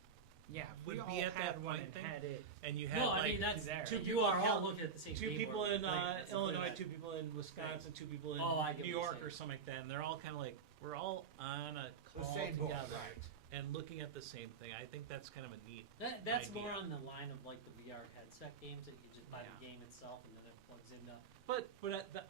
Yeah, would we be all at that had one point and thing. had it. and you had No, like I mean that's there. two You people are are all all- looking at the same two game people board. in Like, that's the Illinois, point. two people in Wisconsin, two people in Oh, I get New what you're York saying. or something like that, and they're all kind of like we're all on a The call same board, together right. and looking at the same thing. I think that's kind of a neat. That's idea. more on the line of like the VR headset games that you just buy Yeah. the game itself and then it plugs into. But at the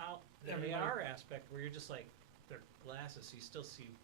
Everybody- AR aspect where you're just like their glasses, so you still see.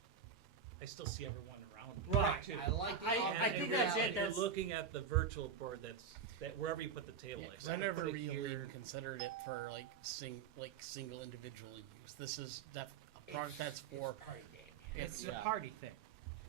I still see everyone around me. Right. Too. I like the I augmented think that's it, reality. You're that's- looking at the virtual board that wherever you put the table. Yeah, like, 'cause I I'm gonna never put it really here. even considered it for like single individual use. This is a product that's for. It's a party game. It's a Yeah. party thing.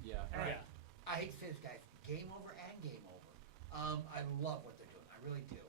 Yeah. All right. Yeah. I hate to say this, guys. Game over and game over. I love what they're doing. I really do.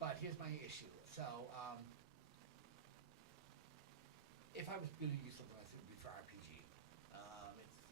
But here's my issue. So, if I was going to use something, I think it would be for RPG.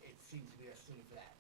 It seems to be a suited for that.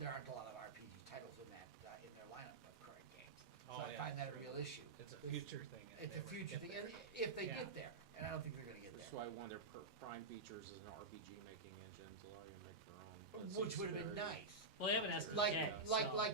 There aren't a lot of RPG titles in that in their lineup of current games, so Oh, I yeah, find that a true. real issue. It's a future thing. if It's they a were to future get thing, there. and if they Yeah. get there, and I don't think they're going to get That's there. why one of their prime features is an RPG making engine to allow you to make your own. But it Which seems would have been very- nice. Well, they have an SDK. Like,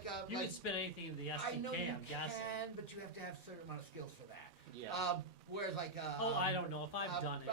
so you like can spin anything in the I know SDK. you I'm guessing. can, but you have to have a certain amount of skills for that. Yeah. Whereas like Oh, I don't know if I've done it.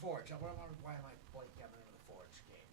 Forge. Why am I blanking on the Forge game?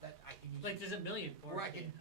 That I can use. Like there's a million for where I it. can,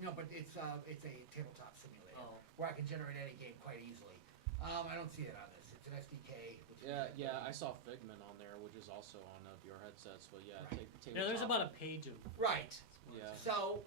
no, but it's a tabletop simulator Oh. where I can generate any game quite easily. I don't see it on this. It's an SDK. Which Yeah, I saw Figment on there, which is also on VR headsets. But yeah, Right. Yeah, there's about a page of. Right. Yeah. So,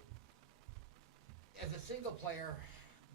as a single player,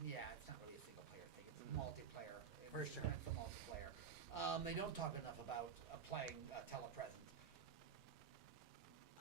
yeah, it's not really a single player thing. It's a multiplayer. For sure. It's a multiplayer. They don't talk enough about playing telepresence.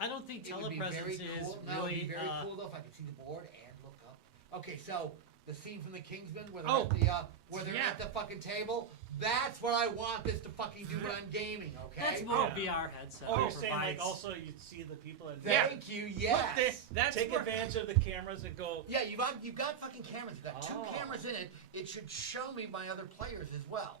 I don't think It would be telepresence very is cool. No, it'd really. be very cool though if I could see the board and look up. Okay, so the scene from the Kingsman where they're Oh, at the where they're yeah. at the fucking table. That's what I want this to fucking do when I'm gaming. Okay. That's more Yeah. VR headset. Oh, you're that saying like provides- also you'd see the people and Yeah. Thank you. Yes. That's take where- advantage of the cameras and go. Yeah, you've got fucking cameras. You've got two Oh. cameras in it. It should show me my other players as well.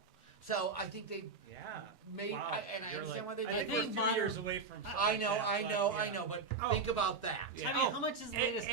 So I think they Yeah. made, Wow. and I You're understand why like, they I did think we're it. a few years away from. something I like know, that, I but know, yeah. I know, but Oh. think about that. Yeah. I mean, how much is the latest?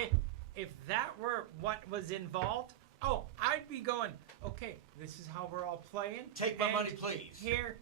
If that were what was involved, I'd be going, okay, this is how we're all playing. Take my and money, please. Here.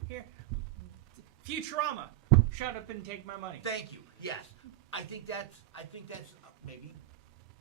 Futurama. Shut up and take my money. Thank you. Yes, I think that's maybe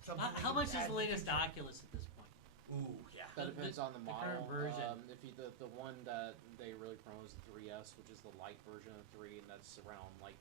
something. we How can much is add the in the latest future. Oculus at this point? Ooh, yeah. That The- depends on the the model. current version. If you, the one that they really promote is the 3S, which is the light version of 3, and that's around like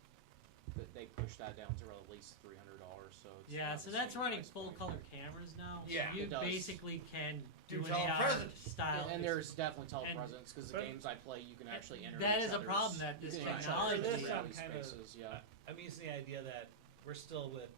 they pushed that down to at least $300. So it's Yeah, not so the that's same running price full point. color cameras now. So Yeah, you it does. basically can do Do an AR telepresence. style. And there's definitely and- telepresence because the but- games I play, you can actually enter. that each is a other's- problem that you this can enter each technology- other's For this, reality I'm kinda- spaces, yeah. I'm using the idea that we're still with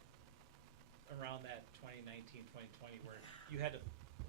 around that 2019, 2020 where you had to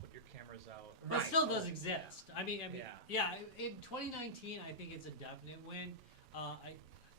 put your cameras out. But Right. still does exist. I mean, Yeah. yeah. In 2019, I think it's a definite win.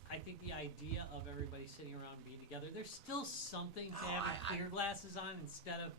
I think the idea of everybody sitting around being together, there's still something to Oh, having I- clear glasses on instead of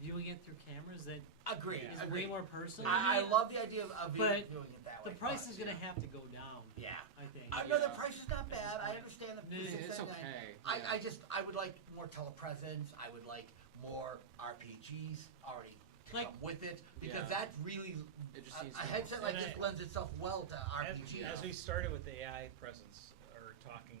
viewing it through cameras that Agreed. Yeah. is Agreed. way more personal. I love the idea of But doing it that the way. price but, is going to have to go down. Yeah. I think. No, the Yeah. price is not bad. I understand the. It is. It's 699. okay. I just I would like more telepresence. I would like more RPGs already to Like- come with it because Yeah. that's really It just a needs a to headset be- like And this I- lends itself well to RPGs. As we started with the AI presence or talking,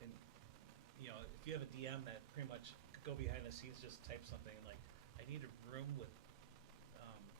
and if you have a DM that pretty much could go behind the scenes, just type something like, "I need a room with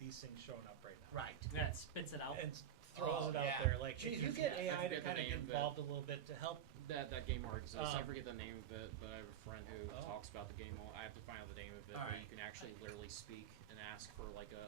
these things showing up right now," Right. Yeah, it spits it out. and throws it out yeah. there. Like, Jeez, if you you get can- AI to forget the kind of name get of it. involved a little bit to help. That game art exists. I Um, forget the name of it, but I have a friend who Oh. talks about the game. I have to find out the name of it. Alright. But you can actually literally speak and ask for like a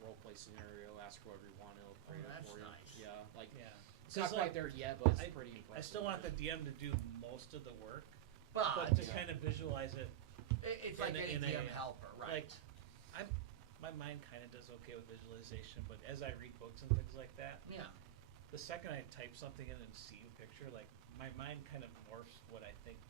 role play scenario. Ask for whatever you want. It'll create it that's for you. nice. Yeah, like Yeah. it's not Because, quite there yet, but it's I- pretty impressive. I still want the DM to do most of the work, But, but to yeah. kind of visualize it. it's like in any a- DM helper, right? Like, my mind kind of does okay with visualization, but as I read books and things like that, Yeah. the second I type something in and see a picture, like my mind kind of morphs what I think,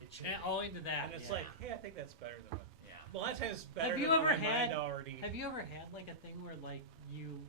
It should. And be. all into that. and it's yeah. like, hey, I think that's better than what. Yeah. Well, a lot of times it's better Have you than ever what my mind had- already. Have you ever had like a thing where like you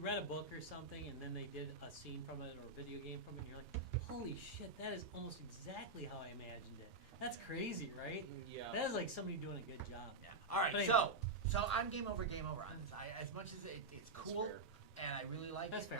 read a book or something and then they did a scene from it or a video game from it and you're like, holy shit, that is almost exactly how I imagined it. That's crazy, right? Yeah. That is like somebody doing a good job. Yeah. All right. But So I'm game over on this. As much as it's That's cool fair. and I really like That's it, fair,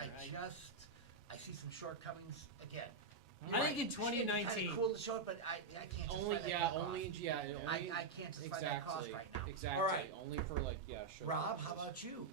I see some shortcomings again. I think in It's kinda 2019, cool to show it, but I can't justify Only, that yeah, cost. only, yeah, only. I can't justify that cost Exactly. right now. Exactly. All right. Only for like, yeah, sure. Rob, how about you?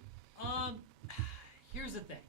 here's the thing.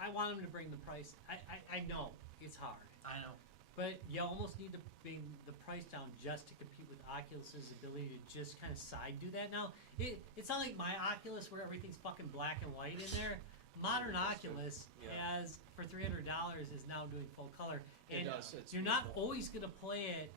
I want them to bring the price. I know it's hard, I know. but you almost need to bring the price down just to compete with Oculus's ability to just kind of side do that. Now, it's not like my Oculus where everything's fucking black and white in there. Modern Oculus Yeah. has for $300 is now doing full color, and It does. It's you're not beautiful. always gonna play it,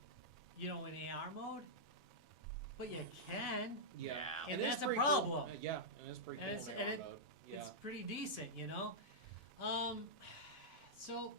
in AR mode, but you can. Yeah. And It is that's a pretty cool. problem. Yeah, and it's pretty And cool it's- in and AR it- mode. Yeah. It's pretty decent. So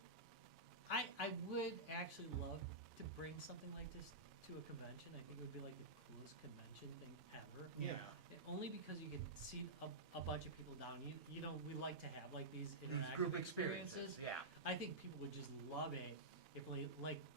I would actually love to bring something like this to a convention. I think it would be like the coolest convention thing ever. Yeah. Only because you can see a bunch of people down. We like to have like these These interactive group experiences. Yeah. I think people would just love it if they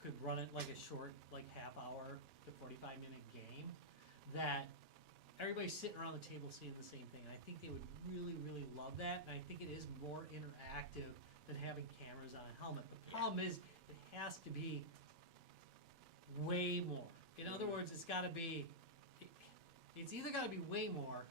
could run it like a short half hour to 45-minute game that everybody's sitting around the table seeing the same thing. I think they would really, really love that, and I think it is more interactive than having cameras on a helmet. The problem is it has to be way more. In other words, it's got to be. It's either got to be way more,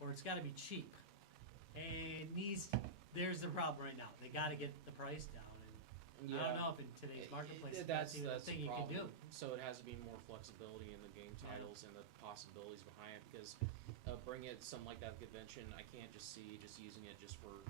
or it's got to be cheap. And there's the problem right now. They got to get the price down. And I don't know if in today's marketplace that's even a thing the you can do. problem. So it has to be more flexibility in the game titles and the possibilities behind it. Because bring it something like that convention, I can't just see using it just for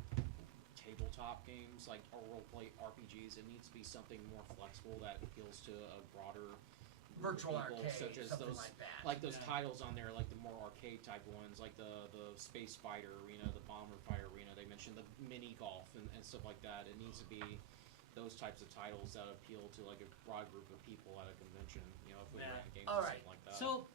tabletop games like or role-play RPGs. It needs to be something more flexible that appeals to a broader group of Virtual people, arcade, such as something those like that. like those Yeah. titles on there, like the more arcade type ones, like the Space Fighter Arena, the Bomber Fighter Arena. They mentioned the mini golf and stuff like that. It needs to be those types of titles that appeal to like a broad group of people at a convention. If we Yeah. ran games All and right. stuff like that.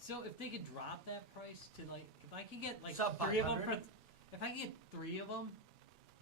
So if they could drop that price to if I could get Sub 3 of them 500? if I could get 3 of them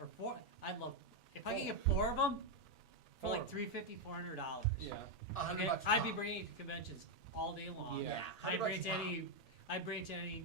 or 4, I'd love. If I could get 4 of them for like $350, $400. yeah, $100 Okay, bucks. I'd be bringing it to conventions all day long. Yeah. I'd bring it to $100 any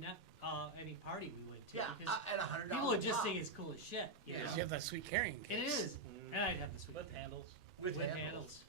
any party we went to Yeah, because at $100. people would just pop. think it's cool as shit. You Yeah. know? You have that sweet carrying It case. is, Mhm. and I'd have the sweet With handles. with with handles. handles.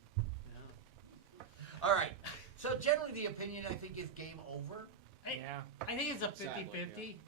Yeah. All right. So generally, the opinion I think is game over. Yeah. I think it's a Sadly, 50-50,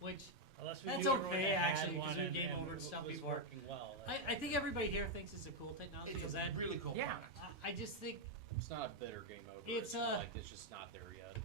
which Unless we That's knew everyone okay, that had actually, 'cause one we and- game and over it stuff was before. working well. I think everybody here thinks it's a cool technology. It's Is a that really cool Yeah. product. I just think it's not a bitter game over. It's not a- like it's just not there yet.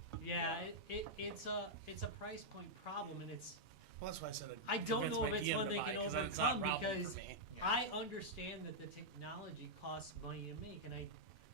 it's a price point problem, and it's Well, that's why I said I don't convince know my if it's DM one to they buy can it, 'cause then it's not a overcome problem because for me. Yeah. I understand that the technology costs money to make, and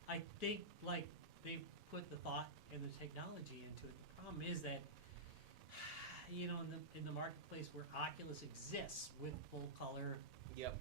I think they've put the thought and the technology into it. The problem is that in the marketplace where Oculus exists with full color, Yep.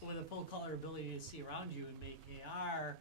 with a full color ability to see around you and make AR,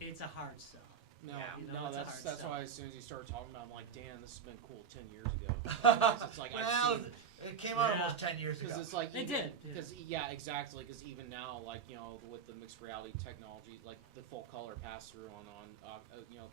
it's a hard sell. No, Yeah. no, it's a hard that's sell. why as soon as you started talking about it, I'm like, damn, this has been cool 10 years ago. It's like Well, I've seen it came out Yeah. almost 10 years ago. because it's like They did, yeah. because exactly because even now with the mixed reality technology like the full color pass through on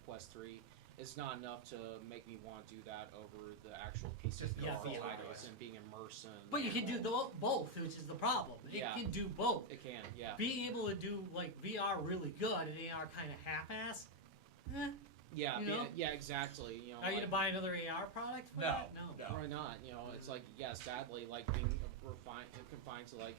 Quest 3 it's not enough to make me want to do that over the actual piece of Just the VR VR, titles yeah. and being immersed in. But you can do both, which is the problem. Yeah. It can do both. It can, yeah. Being able to do VR really good and AR kind of half-ass. Yeah, You know? yeah, exactly. Are you gonna buy another AR product for No. that? No. No. Why not? It's like sadly, being confined to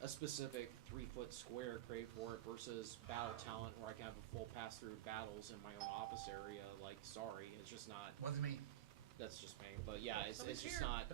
a specific 3-foot square created for it versus battle talent where I can have a full pass through battles in my own office area. Sorry, it's just not. Wasn't me. That's just me. But yeah, it's Somebody's just here. not.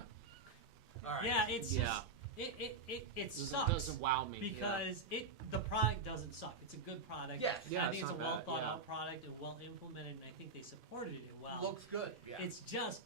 All right. Yeah, it's Yeah. just it Doesn't, sucks doesn't wow me. because the product doesn't suck. It's a good product. Yes. Yeah, I think it's it's a not well bad, thought yeah. out product and well implemented, and I think they supported it well. Looks good. Yeah. It's just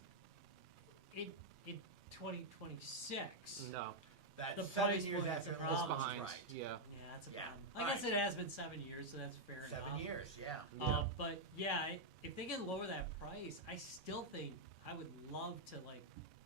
in 2026. No, That's the 7 price years point is after the it problem. it's was behind. right. Yeah. Yeah, that's a Yeah. problem. All I guess right. it has been 7 years, so that's fair 7 enough. years. Yeah. But yeah, if they can lower that price, I still think I would love to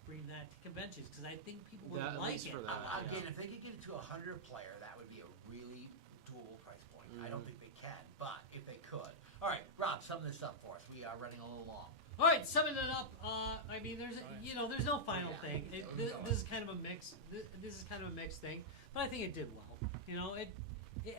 bring that to conventions because I think people would At like least it. for that. Again, if they could get it to 100 player, that would be a really fool price point. I don't think they can, but if they could. All right, Rob, sum this up for us. We are running a little long. All right, summing it up. I mean, there's no final thing. This is kind of a mix. This is kind of a mixed thing, but I think it did well. It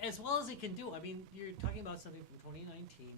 as well as it can do. I mean, you're talking about something from 2019,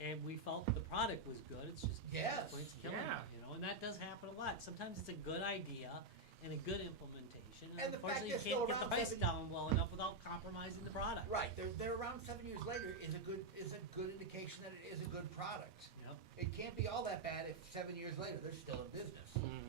and we felt the product was good. It's just it's killing it, and that does happen a lot. Sometimes it's a good idea and a good implementation, and the fact unfortunately, you they're still can't get the around price down well enough without compromising the product. Right, they're around 7 years later is a good indication that it is a good product. Yep. It can't be all that bad if 7 years later they're still in business.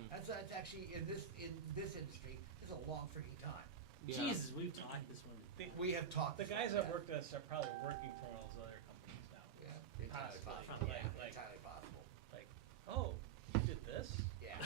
That's actually in this industry, it's a long freaking time. Yeah. Jesus, we've talked this one. We have talked. The guys that worked with us are probably working for all those other companies now. Yeah, entirely Possibly. possible. Like- Yeah, like- entirely possible. Like, oh, you did this? Yeah.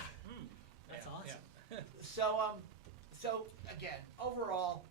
That's Yeah, awesome. yeah. So again, overall,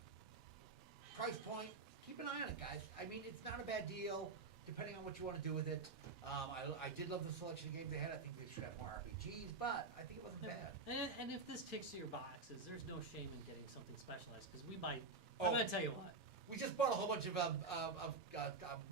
price point, keep an eye on it, guys. I mean, it's not a bad deal, depending on what you want to do with it. I did love the selection of games they had. I think they should have more RPGs, but I think it wasn't bad. And if this ticks your boxes, there's no shame in getting something specialized because we buy. Oh. I'm gonna tell you what. We just bought a whole bunch of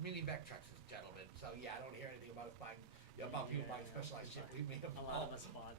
mini mech trucks, gentlemen. So yeah, I don't hear anything about us buying, about people buying specialized shit. We may have A lot of us bought.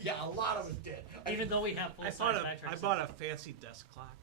Yeah, a lot of us did. Even though we have full I size bought a fancy desk clock.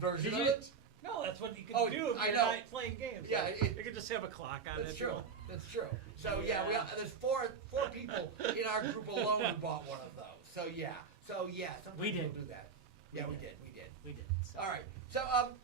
version Did of you- it. No, that's what you can Oh, do if I you're know. not playing games. Yeah, Like, You could just have a clock on that's it. true. That's true. So yeah, there's four people in our group alone who bought one of those. So yeah, sometimes We did. we'll do that. Yeah, we did. We did. So. All right. So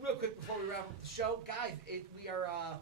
real quick before we wrap up the show, guys, we are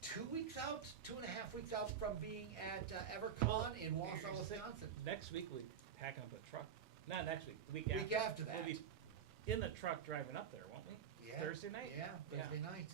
2 weeks out, 2.5 weeks out from being at EverCon in Wausau, Wisconsin. Next week we pack up a truck. Not next week. The week after. Week after that. We'll be in the truck driving up there, won't we? Yeah. Thursday night? Yeah, Thursday night.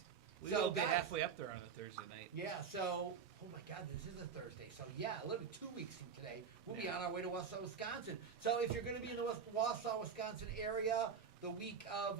We So, will be guys- halfway up there on a Thursday night. Yeah, so, oh my God, this is a Thursday. So, yeah, literally 2 weeks from today, we'll be on our way to Wausau, Wisconsin. So, if you're going to be in the Wausau, Wisconsin area the week of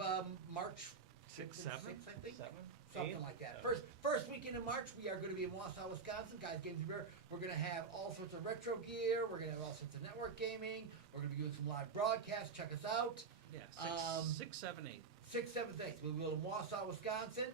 March 6th, 6th, 7th? I think. 7th? Something 8th? like that. First weekend in March, we are going to be in Wausau, Wisconsin. Guys, Games and Beer. We're going to have all sorts of retro gear. We're going to have all sorts of network gaming. We're going to be doing some live broadcasts. Check us out. Yeah, 6, 7, 8. 6th, 7th, 8th. We'll be in Wausau, Wisconsin.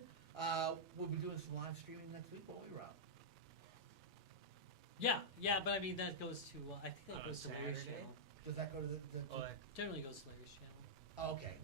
We'll be doing some live streaming next week, won't we, Rob? Yeah, but I mean that goes to I think that On a goes to Larry's Saturday? channel. Does that go to the Oh, Generally goes to Larry's channel. oh, okay.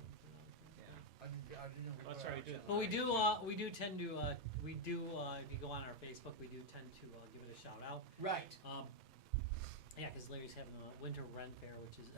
yeah. I didn't know. That's right, we do. But we do tend to if you go on our Facebook, we do tend to give it a shout out. Right. Yeah, because Larry's having a winter Ren fair, which is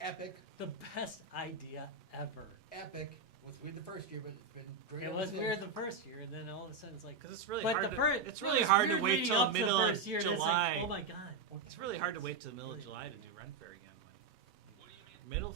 Epic. the best idea ever. Epic. Was weird the first year, but it's been great. It ever was since. weird the first year, and then all of a sudden it's like. Because it's really But hard. the first, It's really hard to wait till middle of year, and it's July. like, oh my God. It's really hard to wait till the middle of July to do Ren Fair again. Middle,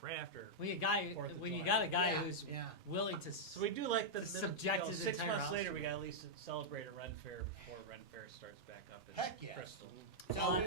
right after. When you July. got a guy Yeah, who's yeah. willing to. So we do like the To middle, subject his 6 entire months house later, to we got to at least celebrate a Ren Fair before Ren Fair starts back up in Heck yes. Bristol. So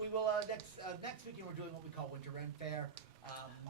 we will next weekend we're doing what we call Winter Ren Fair.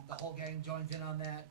The whole gang joins in on that.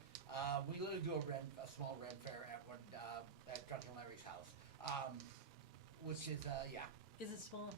We literally do a small Ren Fair at Drunken Larry's house, which is yeah. Is it small?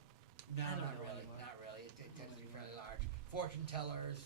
No, I don't not know really. anymore. Not really. It tends to be fairly large. Fortune tellers,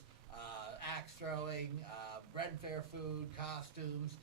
axe throwing, Ren Fair food, costumes.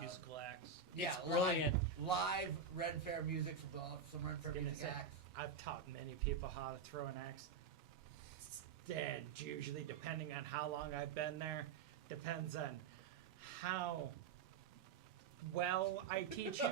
Musical acts. Yeah, It's brilliant. Live Ren Fair music from some Ren Fair Gonna music say, acts. I've taught many people how to throw an axe. And usually, depending on how long I've been there, depends on how well I teach you.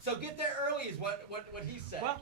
So get there early is what he said. Well,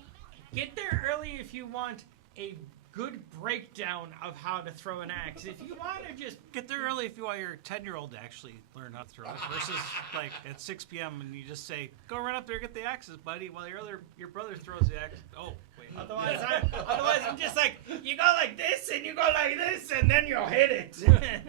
get there early if you want a good breakdown of how to throw an axe. If you want to just Get there early if you want your 10-year-old to actually learn how to throw it, versus like at 6 p.m. and you just say, "Go run up there, get the axes, buddy," while your brother throws the axe. Oh, wait. otherwise, I'm just like, you go like this and you go like this and then you'll hit it.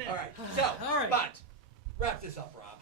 All right. So, All right. but wrap this up, Rob.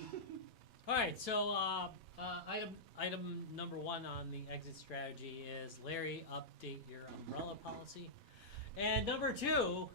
All right, so item number 1 on the exit strategy is Larry, update your umbrella policy. And number 2,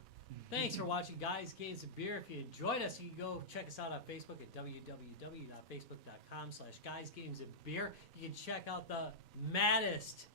thanks for watching Guys, Games, and Beer. If you enjoyed us, you can go check us out on Facebook at www.facebook.com/Guys, Games, and Beer. You can check out the maddest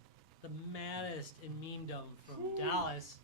in memedom from Dallas,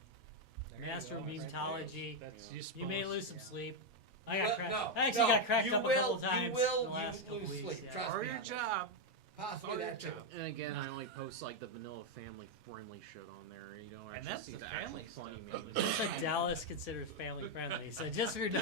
There you Master go, of right there. Memetology. That's You may lose some sleep. I got cracked. No, I actually got cracked you up will, a couple times. You will in the last couple lose weeks. sleep. Yeah. Trust Or me your on that. job. Possibly Or your that too. job. And again, I only post like the vanilla family friendly shit on there. You don't And actually that's see the the family actual funny stuff. memes. That's what Dallas considers family friendly. So just for please No,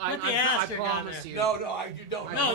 put the I asterisk on promise there. you. No, you don't. No,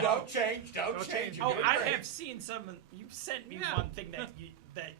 Don't change. Don't Don't change. change. You're Oh, doing I great. have seen some. You sent me Yeah. one thing that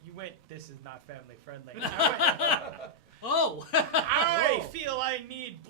you went. This is not family friendly. I Oh. I feel I need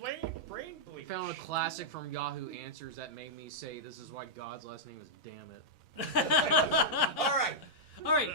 brain bleach. Found a classic from Yahoo Answers that made me say, "This is why God's last name is Damn It." All right. All right.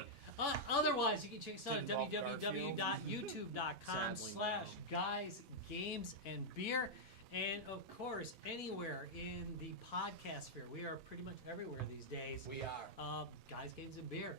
Otherwise, you can check us out at Didn't involve www.youtube.com/guysgamesandbeer. And of course, anywhere in the podcast sphere. We are pretty much everywhere these days. We are. Guys, Games, and Beer.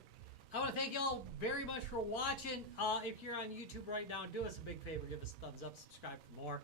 I want to thank y'all very much for watching. If you're on YouTube right now, do us a big favor. Give us a thumbs up, subscribe for more.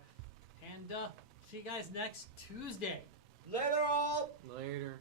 And see you guys next Tuesday. Later all. Later.